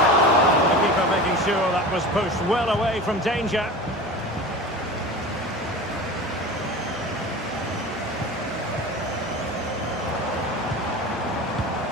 The keeper making sure that was pushed well away from danger.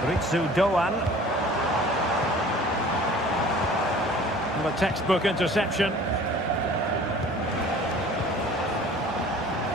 Ritsu Doan. And a textbook interception.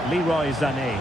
Leroy Sané.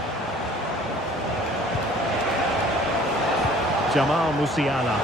Jamal Musiala.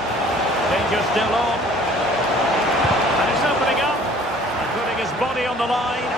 Danger still on. And it's opening up. And putting his body on the line.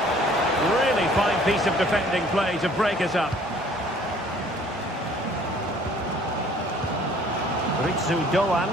Really fine piece of defending play to break it up. Ritsu Doan.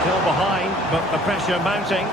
Still behind, but the pressure mounting.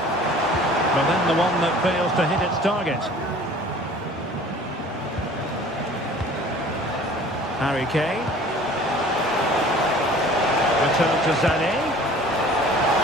But then the one that fails to hit its target. Harry Kane. Return to Sané.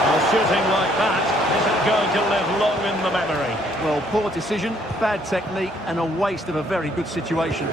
Well, shooting like that isn't going to live long in the memory. Well, poor decision, bad technique, and a waste of a very good situation.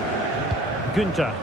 Günther.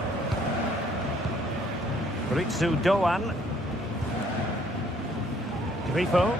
Ritsu Doan. Grifo.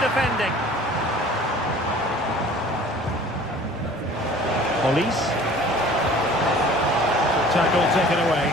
Defending. Police. Tackle taken away.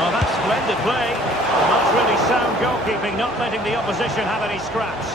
Oh, that's splendid play. That's really sound goalkeeping, not letting the opposition have any scraps.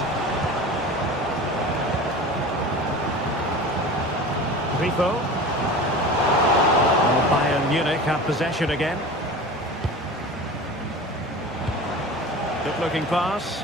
Grifo. Oh, Bayern Munich have possession again. Good looking pass.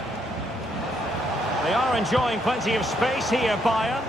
They are enjoying plenty of space here, Bayern.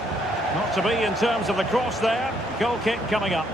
Not to be in terms of the cross there. Goal kick coming up.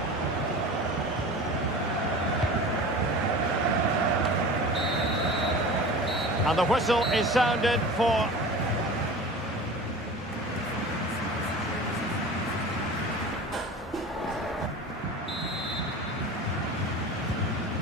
And the whistle is sounded for...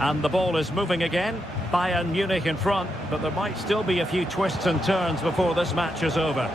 And the ball is moving again. Bayern Munich in front, but there might still be a few twists and turns before this match is over.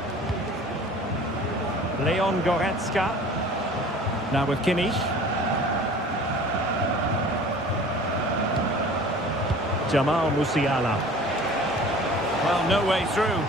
Leon Goretzka. Now with Kimmich. Jamal Musiala. Well, no way through.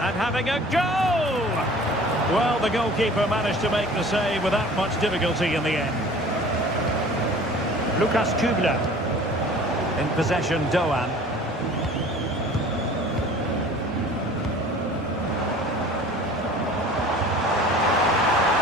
And having a goal! Well, the goalkeeper managed to make the save without much difficulty in the end. Lukas Kübler. In possession, Doan.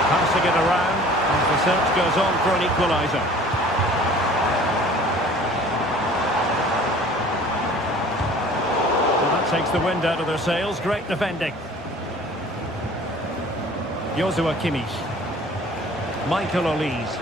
Passing it around as the search goes on for an equaliser. Well, that takes the wind out of their sails. Great defending. Joshua Kimmich. Michael Olise.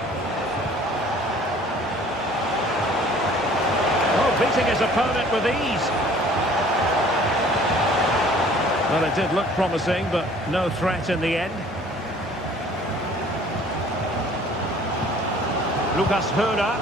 Oh, beating his opponent with ease. Well, it did look promising, but no threat in the end. Lucas Höhler.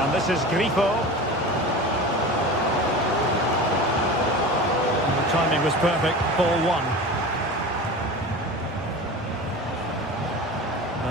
And this is Grifo. And the timing was perfect. Ball one.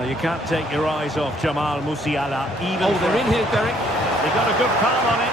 You can't take your eyes off Jamal Musiala. Even they're in here, Derek. They got a good palm on it.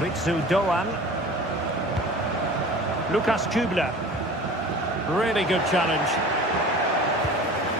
Ritsu Doan. Lukas Kübler. Really good challenge.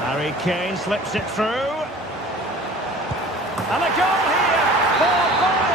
Harry Kane slips it through. And a goal here for Bayern.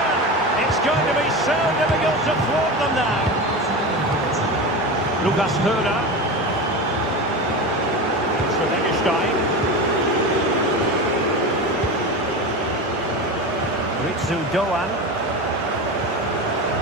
It's going to be so difficult to thwart them now. Lukas Höhler. It's with Eggestein. Ritsu Doan.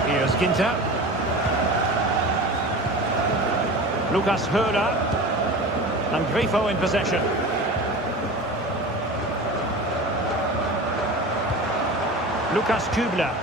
Here's Ginter. Lukas Höhler. And Grifo in possession. Lukas Kübler.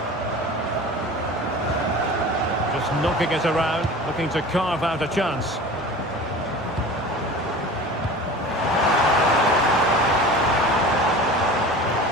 Just knocking it around, looking to carve out a chance.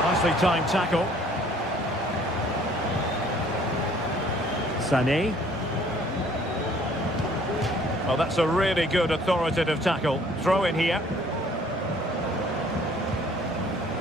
Nicely timed tackle. Sané. Well, that's a really good authoritative tackle. Throw in here.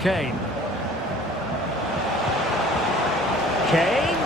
Kane. Kane.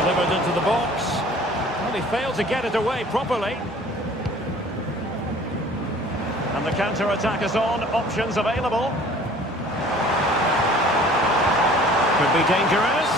Delivered into the box. Well, he failed to get it away properly. And the counter-attack is on. Options available. Could be dangerous.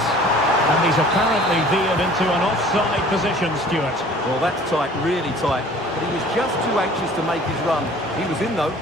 And he's apparently veered into an offside position, Stuart. Well, that's tight, really tight. But he was just too anxious to make his run. He was in, though.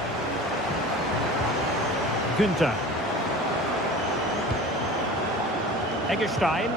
Günther. Eggestein.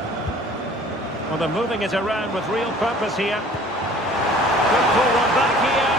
Well, they're moving it around with real purpose here. Good pull one back here.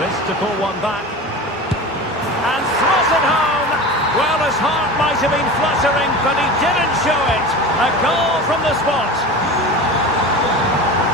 This to pull one back. And throws it home. Well, his heart might have been fluttering, but he didn't show it. A goal from the spot.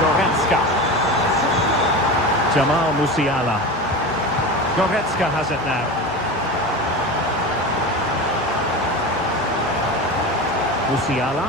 Goretzka. Jamal Musiala. Goretzka has it now. Musiala.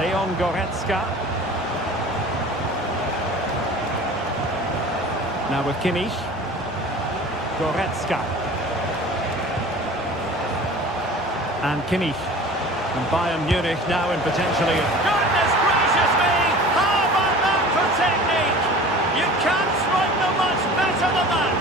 Leon Goretzka. Now with Kimmich. Goretzka. And Kimmich. And Bayern Munich now in potentially... Goodness gracious me! How about that for technique? You can't strike them much better than that!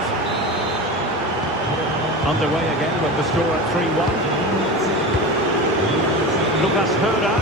Underway again with the score at 3-1. Lucas Höder.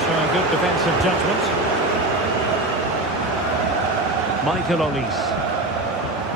Showing good defensive judgment. Michael Olise.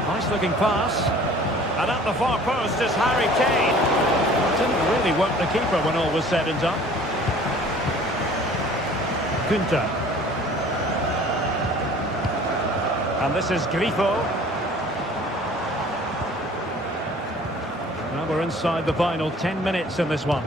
Nice looking pass. And at the far post is Harry Kane. Didn't really work the keeper when all was said and done. Günther. And this is Grifo. Now we're inside the final 10 minutes in this one.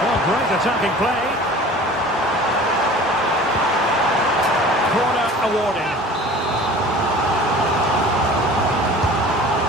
Oh, great attacking play. Corner awarded.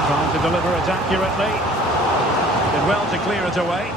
Trying to deliver it accurately. Did well to clear it away.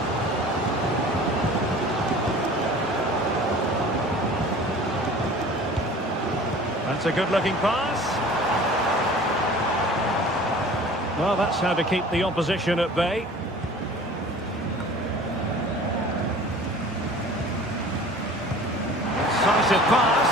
That's a good-looking pass. Well, that's how to keep the opposition at bay. Decisive pass.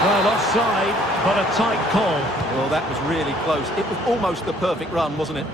Well, offside, but a tight call. Well, that was really close. It was almost the perfect run, wasn't it?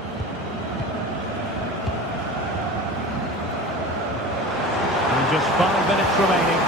And just 5 minutes remaining.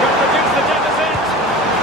Could reduce the deficit.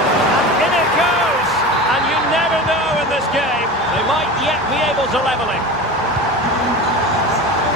And in it goes. And you never know in this game. They might yet be able to level it.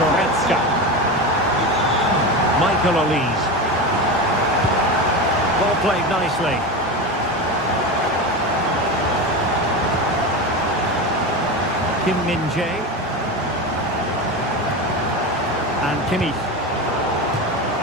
Goretzka. Michael Olise. Ball played nicely. Kim Min-jae. And Kimmich.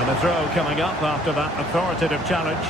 And a throw coming up after that authoritative challenge.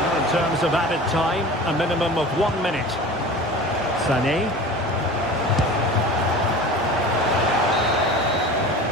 Well, in terms of added time, a minimum of 1 minute. Sané.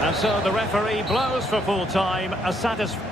And so the referee blows for full time. A satisfactory.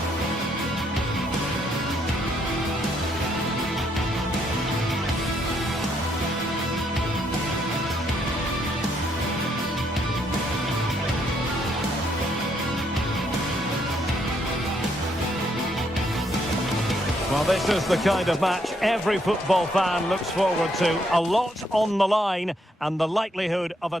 Well, this is the kind of match every football fan looks forward to. A lot on the line and the likelihood of a...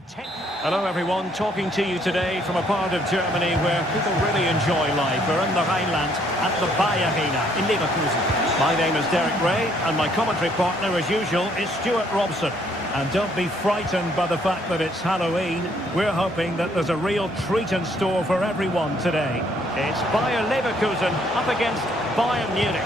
Hello, everyone. Talking to you today from a part of Germany where people really enjoy life. We're in the Rhineland at the Bayer Arena in Leverkusen. My name is Derek Ray and my commentary partner, as usual, is Stuart Robson. And don't be frightened by the fact that it's Halloween. We're hoping that there's a real treat in store for everyone today. It's Bayer Leverkusen up against Bayern Munich.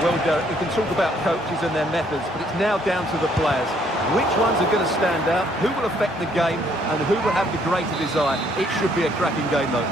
Well, Derek, we can talk about coaches and their methods, but it's now down to the players. Which ones are going to stand out, who will affect the game, and who will have the greater desire? It should be a cracking game, though.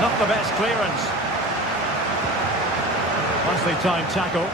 Not the best clearance. Nicely timed tackle.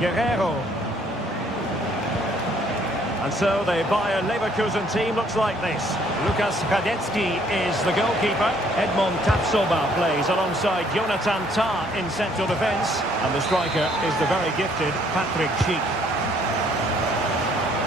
Guerrero. And so the Bayer Leverkusen team looks like this. Lukas Radetzky is the goalkeeper. Edmond Tapsoba plays alongside Jonathan Tah in central defence. And the striker is the very gifted Patrick Schick.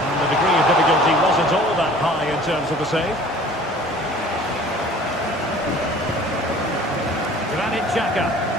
And the degree of difficulty wasn't all that high in terms of the save. Granit Xhaka.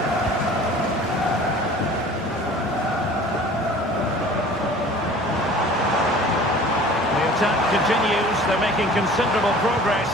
Attack continues, they're making considerable progress.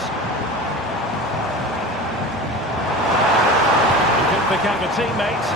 He could pick out a teammate.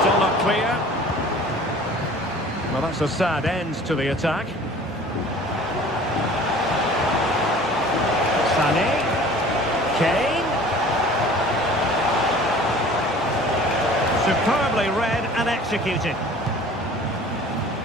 Still not clear. Well, that's a sad end to the attack. Sané. Kane. Superbly read and executed.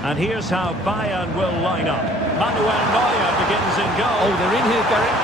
And here's how Bayern will line up. Manuel Neuer begins in goal. Oh, they're in here, Derek.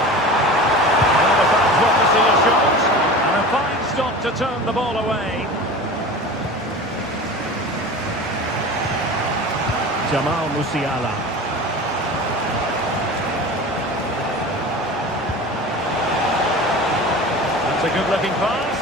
Well, the fans want to see a shot. And a fine stop to turn the ball away. Jamal Musiala. That's a good-looking pass.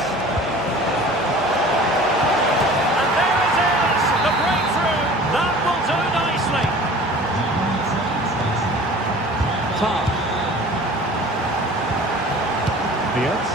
And there it is! The breakthrough! That will do nicely. Tah. Wirtz.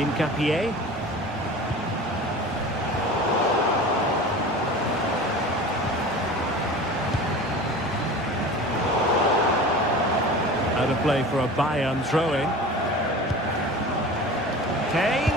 Incapié. Out of play for a Bayern throw-in. Kane.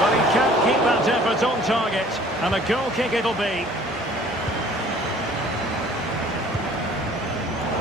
But he can't keep that effort on target. And a goal kick it'll be.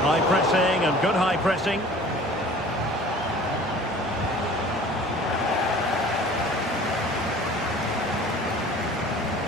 High pressing and good high pressing.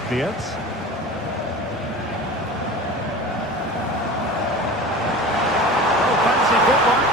Wirtz. Oh, fancy footwork.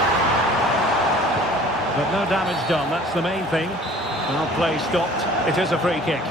But no damage done, that's the main thing. Well, play stopped. It is a free kick.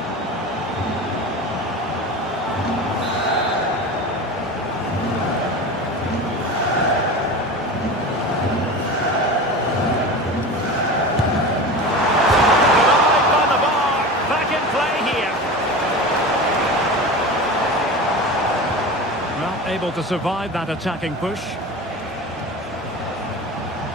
Able to survive that attacking push.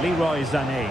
Leroy Sané.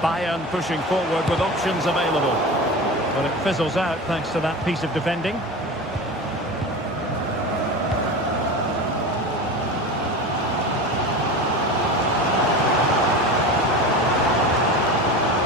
Bayern pushing forward with options available. But it fizzles out thanks to that piece of defending.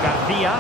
Garcia.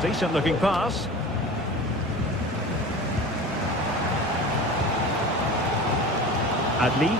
Decent looking pass. Adli.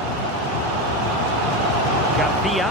Garcia.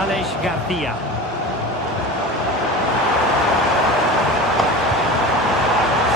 Aleix Garcia.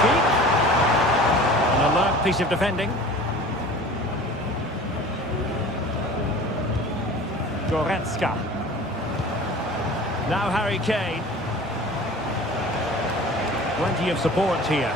Cheek. An alert piece of defending. Goretzka. Now Harry Kane. Plenty of support here.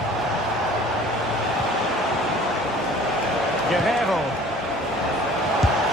Guerrero.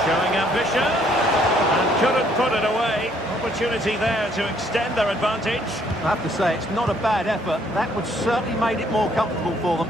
Showing ambition. And couldn't put it away. Opportunity there to extend their advantage. I have to say, it's not a bad effort. That would certainly made it more comfortable for them.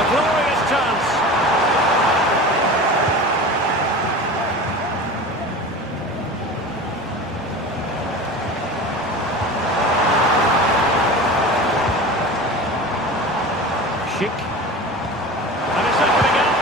A glorious chance. Schick. And it's opening up.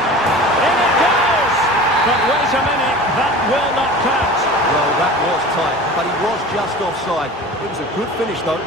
In it goes! But wait a minute, that will not count. Well, that was tight, but he was just offside. It was a good finish, though.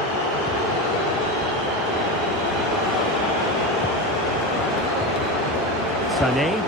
Sané.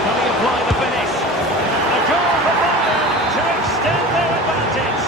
Can he apply the finish? A goal for Bayern to extend their advantage.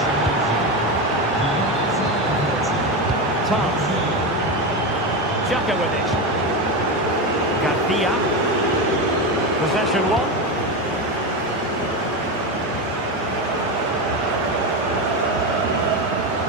Tough. Xhaka with it. Garcia. Possession one.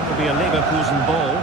It'll be a Leverkusen ball.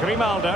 Grimaldo.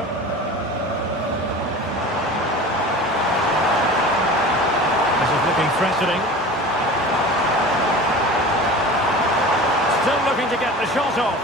This is looking threatening. Still looking to get the shot off.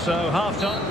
So, half-time.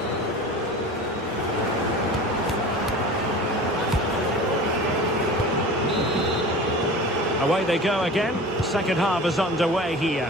Away they go again. Second half is underway here.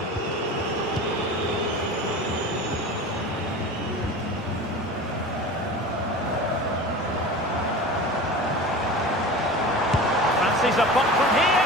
Fancies a pop from here.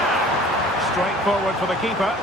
Straight forward for the keeper.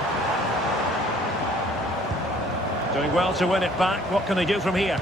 Doing well to win it back. What can they do from here?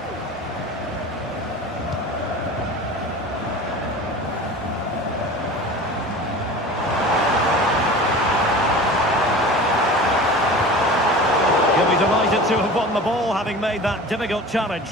He'll be delighted to have won the ball, having made that difficult challenge.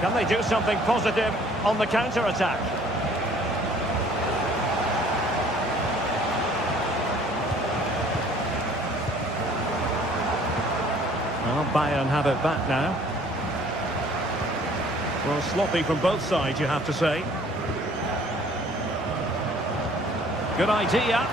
Can they do something positive on the counter-attack? Well, Bayern have it back now. Well, sloppy from both sides, you have to say. Good idea.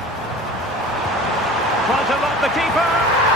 Trying to lock the keeper.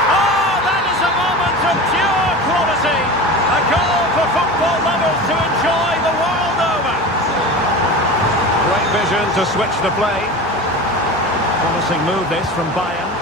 Oh, that is a moment of pure quality. A goal for football lovers to enjoy the world over. Great vision to switch the play. Promising move this from Bayern.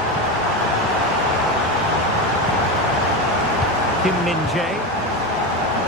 Kim Min-jae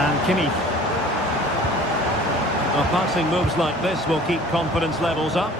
and Kimmich. Well, passing moves like this will keep confidence levels up.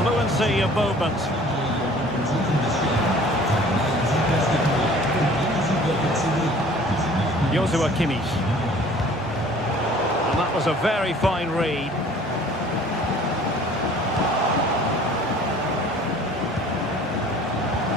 Fluency of movement. Joshua Kimmich. And that was a very fine read.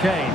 Kane.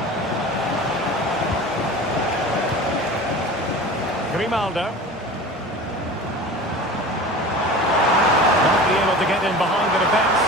Grimaldo. Might be able to get in behind the defence.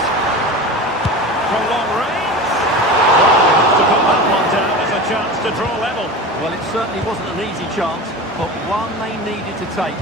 From long range. To put that one down as a chance to draw level. Well, it certainly wasn't an easy chance, but one they needed to take.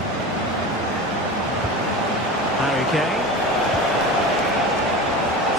Harry Kane.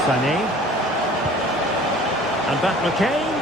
Sané. And back with Kane.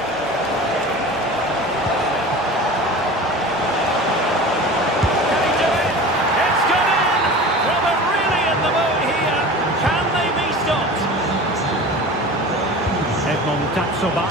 Tatsoba.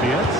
Beard.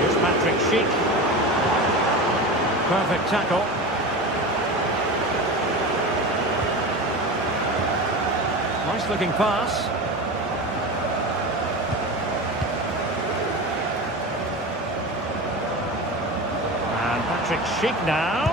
Here's Patrick Schick. Perfect tackle. Nice looking pass. And Patrick Schick now.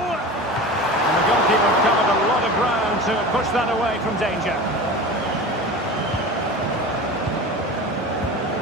And the goalkeeper covered a lot of ground to push that away from danger.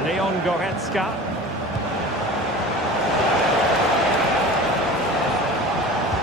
Leon Goretzka.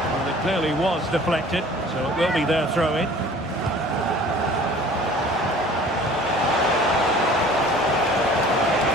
Well, the clearly was deflected, so it will be their throw-in.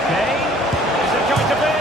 Kane, is it going to be?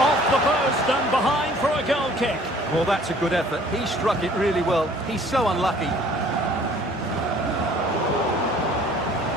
Off the post and behind for a goal kick. Well, that's a good effort. He struck it really well. He's so unlucky.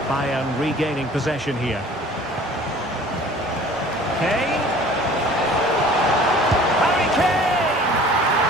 Bayern regaining possession here. Kane. Harry Kane!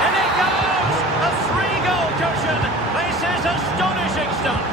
And it goes! A 3-goal cushion! This is astonishing stuff!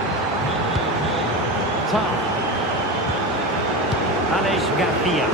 Tom. Alex Garcia.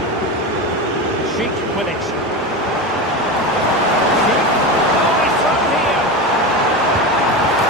Sheik with it. Sheik. Oh, he's thrown here!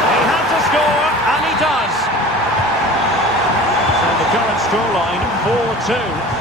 He had to score, and he does! So the current scoreline, 4-2.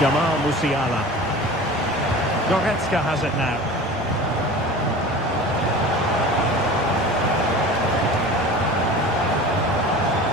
Jamal Musiala. Goretzka has it now.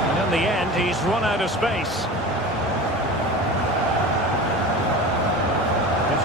And in the end, he's run out of space.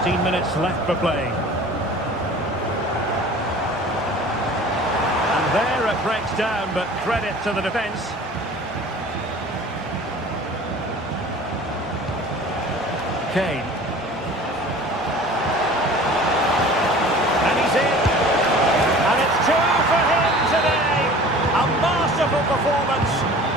15 minutes left for play. And there it breaks down, but credit to the defence. Kane. And he's in. And it's 2 for him today. A masterful performance.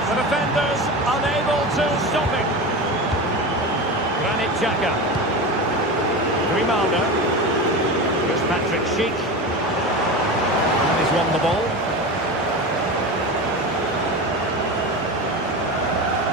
The defenders unable to stop him. Granit Xhaka. Grimaldo. Here's Patrick Schick. And he's won the ball.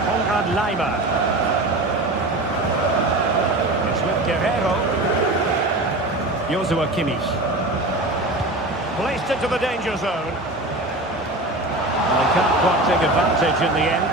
Konrad Laimer. Guerrero. Joshua Kimmich. Placed into the danger zone. And they can't quite take advantage in the end.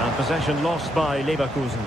And possession lost by Leverkusen.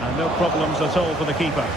And no problems at all for the keeper.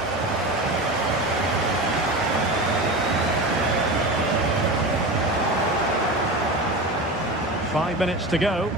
Five minutes to go.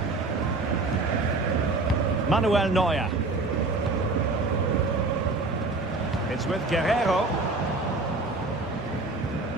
Manuel Neuer. It's with Guerrero.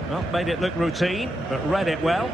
Well, made it look routine, but read it well.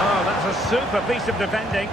Oh, that's a super piece of defending.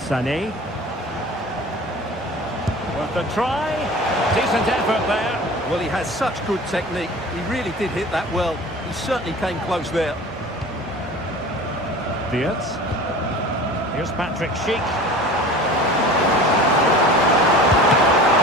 Sané. Worth the try. Decent effort there. Well, he has such good technique. He really did hit that well. He certainly came close there. Wirtz. Here's Patrick Schick.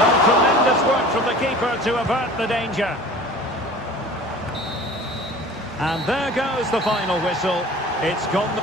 Oh, tremendous work from the keeper to avert the danger. And there goes the final whistle. It's gone.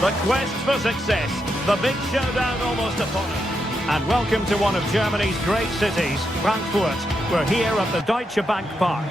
The quest for success, the big showdown almost upon us. And welcome to one of Germany's great cities, Frankfurt. We're here at the Deutsche Bank Park.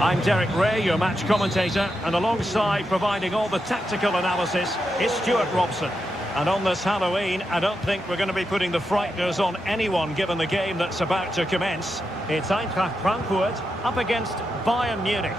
I'm Derek Ray, your match commentator, and alongside providing all the tactical analysis is Stuart Robson. And on this Halloween, I don't think we're going to be putting the frighteners on anyone given the game that's about to commence. It's Eintracht Frankfurt up against Bayern Munich.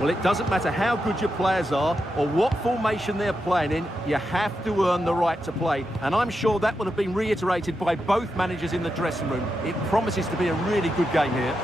Well, it doesn't matter how good your players are or what formation they're playing in, you have to earn the right to play. And I'm sure that would have been reiterated by both managers in the dressing room. It promises to be a really good game here.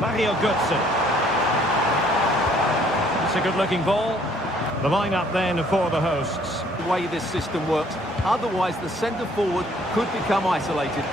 Mario Götze. It's a good-looking ball. The line-up then for the hosts. The way this system works, otherwise the centre forward could become isolated.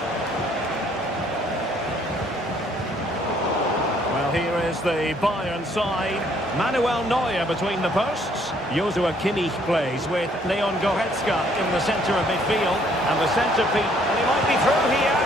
Well, here is the Bayern side. Manuel Neuer between the posts. Joshua Kimmich plays with Leon Goretzka in the centre of midfield. And the centrepiece, and he might be through here.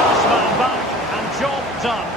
Last man back, and job done.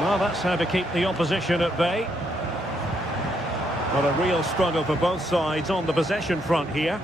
Well, that's how to keep the opposition at bay. Not a real struggle for both sides on the possession front here.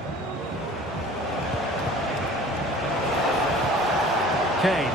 Kane.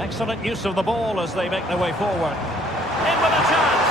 Excellent use of the ball as they make their way forward. In with a chance!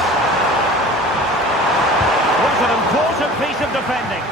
What an important piece of defending.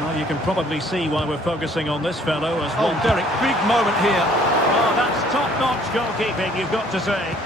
Well, you can probably see why we're focusing on this fellow as one. Oh, Derek, big moment here. Oh, that's top-notch goalkeeping, you've got to say.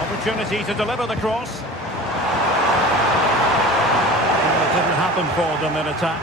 Opportunity to deliver the cross. Well, it didn't happen for them in attack.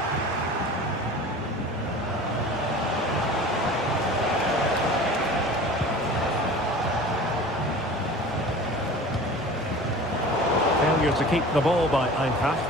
Failure to keep the ball by Eintracht.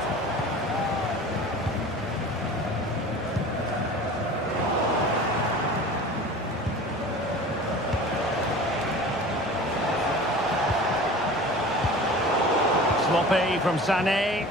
Sloppy from Sané.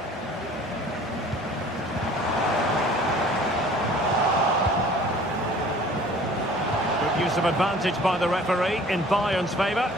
Good use of advantage by the referee in Bayern's favour.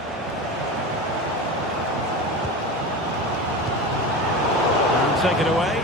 And take it away.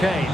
Kane.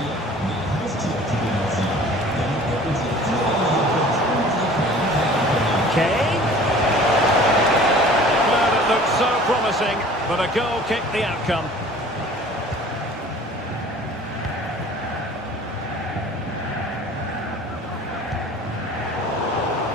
Kane. Looked so promising, but a goal kicked the outcome.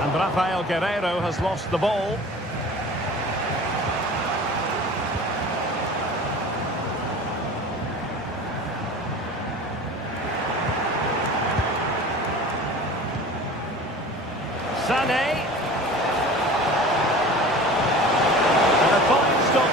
And Rafael Guerreiro has lost the ball. Sané.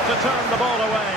To turn the ball away.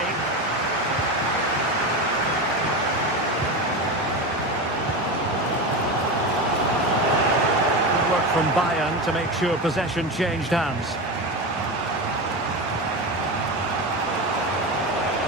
Good work from Bayern to make sure possession changed hands.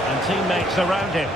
And teammates around him.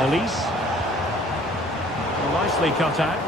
Olise. Nicely cut out.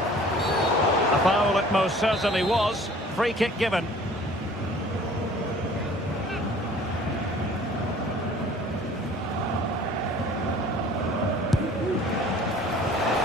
A foul it most certainly was. Free kick given.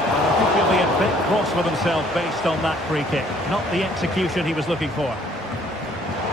Well, I think he'll be a bit cross with himself based on that free kick. Not the execution he was looking for.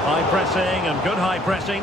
High pressing and good high pressing.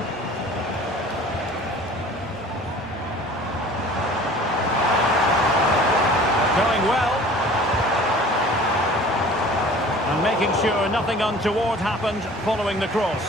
Going well. And making sure nothing untoward happened following the cross.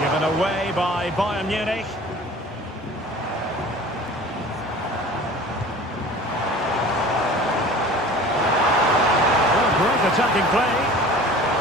Given away by Bayern Munich. Well, great attacking play.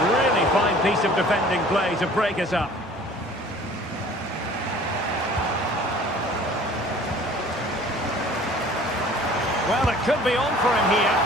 Really fine piece of defending play to break us up. Well, it could be on for him here.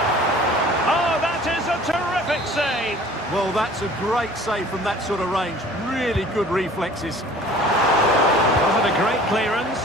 Oh, that is a terrific save. Well, that's a great save from that sort of range. Really good reflexes. Was it a Great clearance.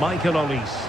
Michael Olise.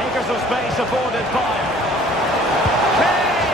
Acres of space afforded by Kane!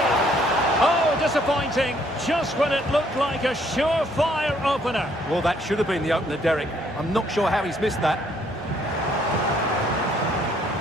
Oh, disappointing. Just when it looked like a surefire opener. Well, that should have been the opener, Derek. I'm not sure how he's missed that.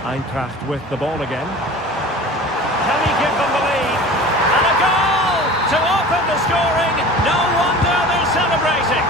Eintracht with the ball again. Can he give them the lead? And a goal to open the scoring. No wonder they're celebrating.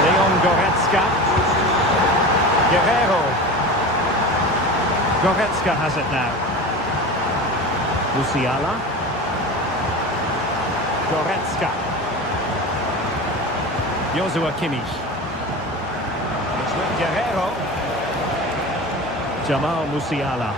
Leon Goretzka. Guerrero. Goretzka has it now. Musiala. Goretzka. Joshua Kimmich. It's with Guerrero. Jamal Musiala.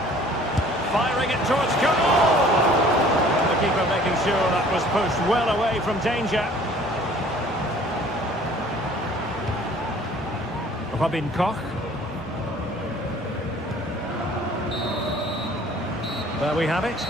Firing it towards goal! The keeper making sure that was pushed well away from danger. Robin Koch. There we have it.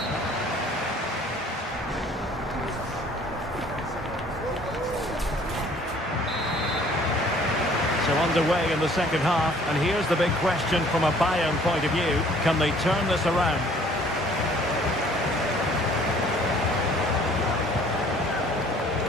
So underway in the second half, and here's the big question from a Bayern point of view. Can they turn this around?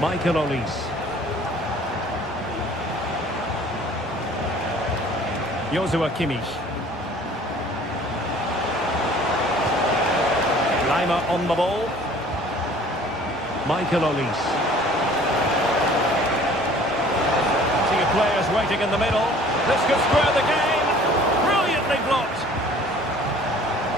Michael Olise. Joshua Kimmich. Lima on the ball. Michael Olise. See players waiting in the middle. This could square the game. Brilliantly blocked.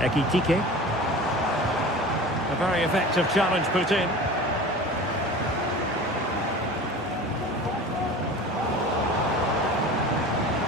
Ekitike. A very effective challenge put in.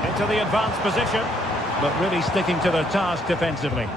Into the advanced position, but really sticking to their task defensively.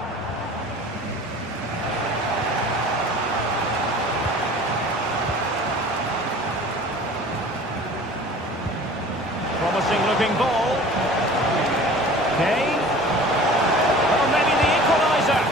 Promising looking ball. Kane. Oh, maybe the equaliser.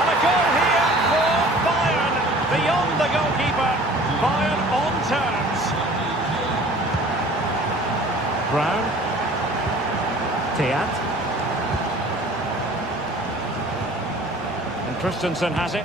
And a goal here for Bayern. Beyond the goalkeeper. Bayern on terms. Brown. Teat. And Christensen has it.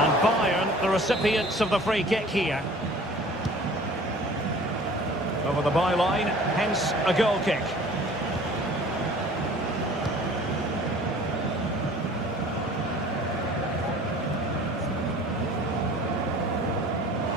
And Bayern, the recipients of the free kick here. Over the byline, hence a goal kick.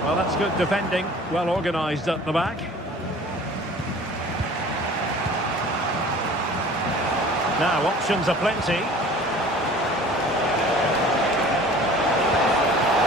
Well, that's good defending, well organised at the back. Now, options are plenty.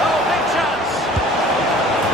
Oh, big chance!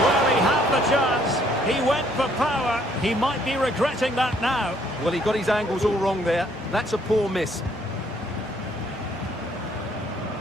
Well, he had the chance. He went for power. He might be regretting that now. Well, he got his angles all wrong there. That's a poor miss.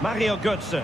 Mario Götze.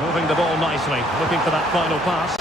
Moving the ball nicely, looking for that final pass.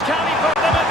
Can he put them in?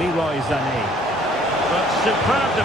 Leroy Sané. But superb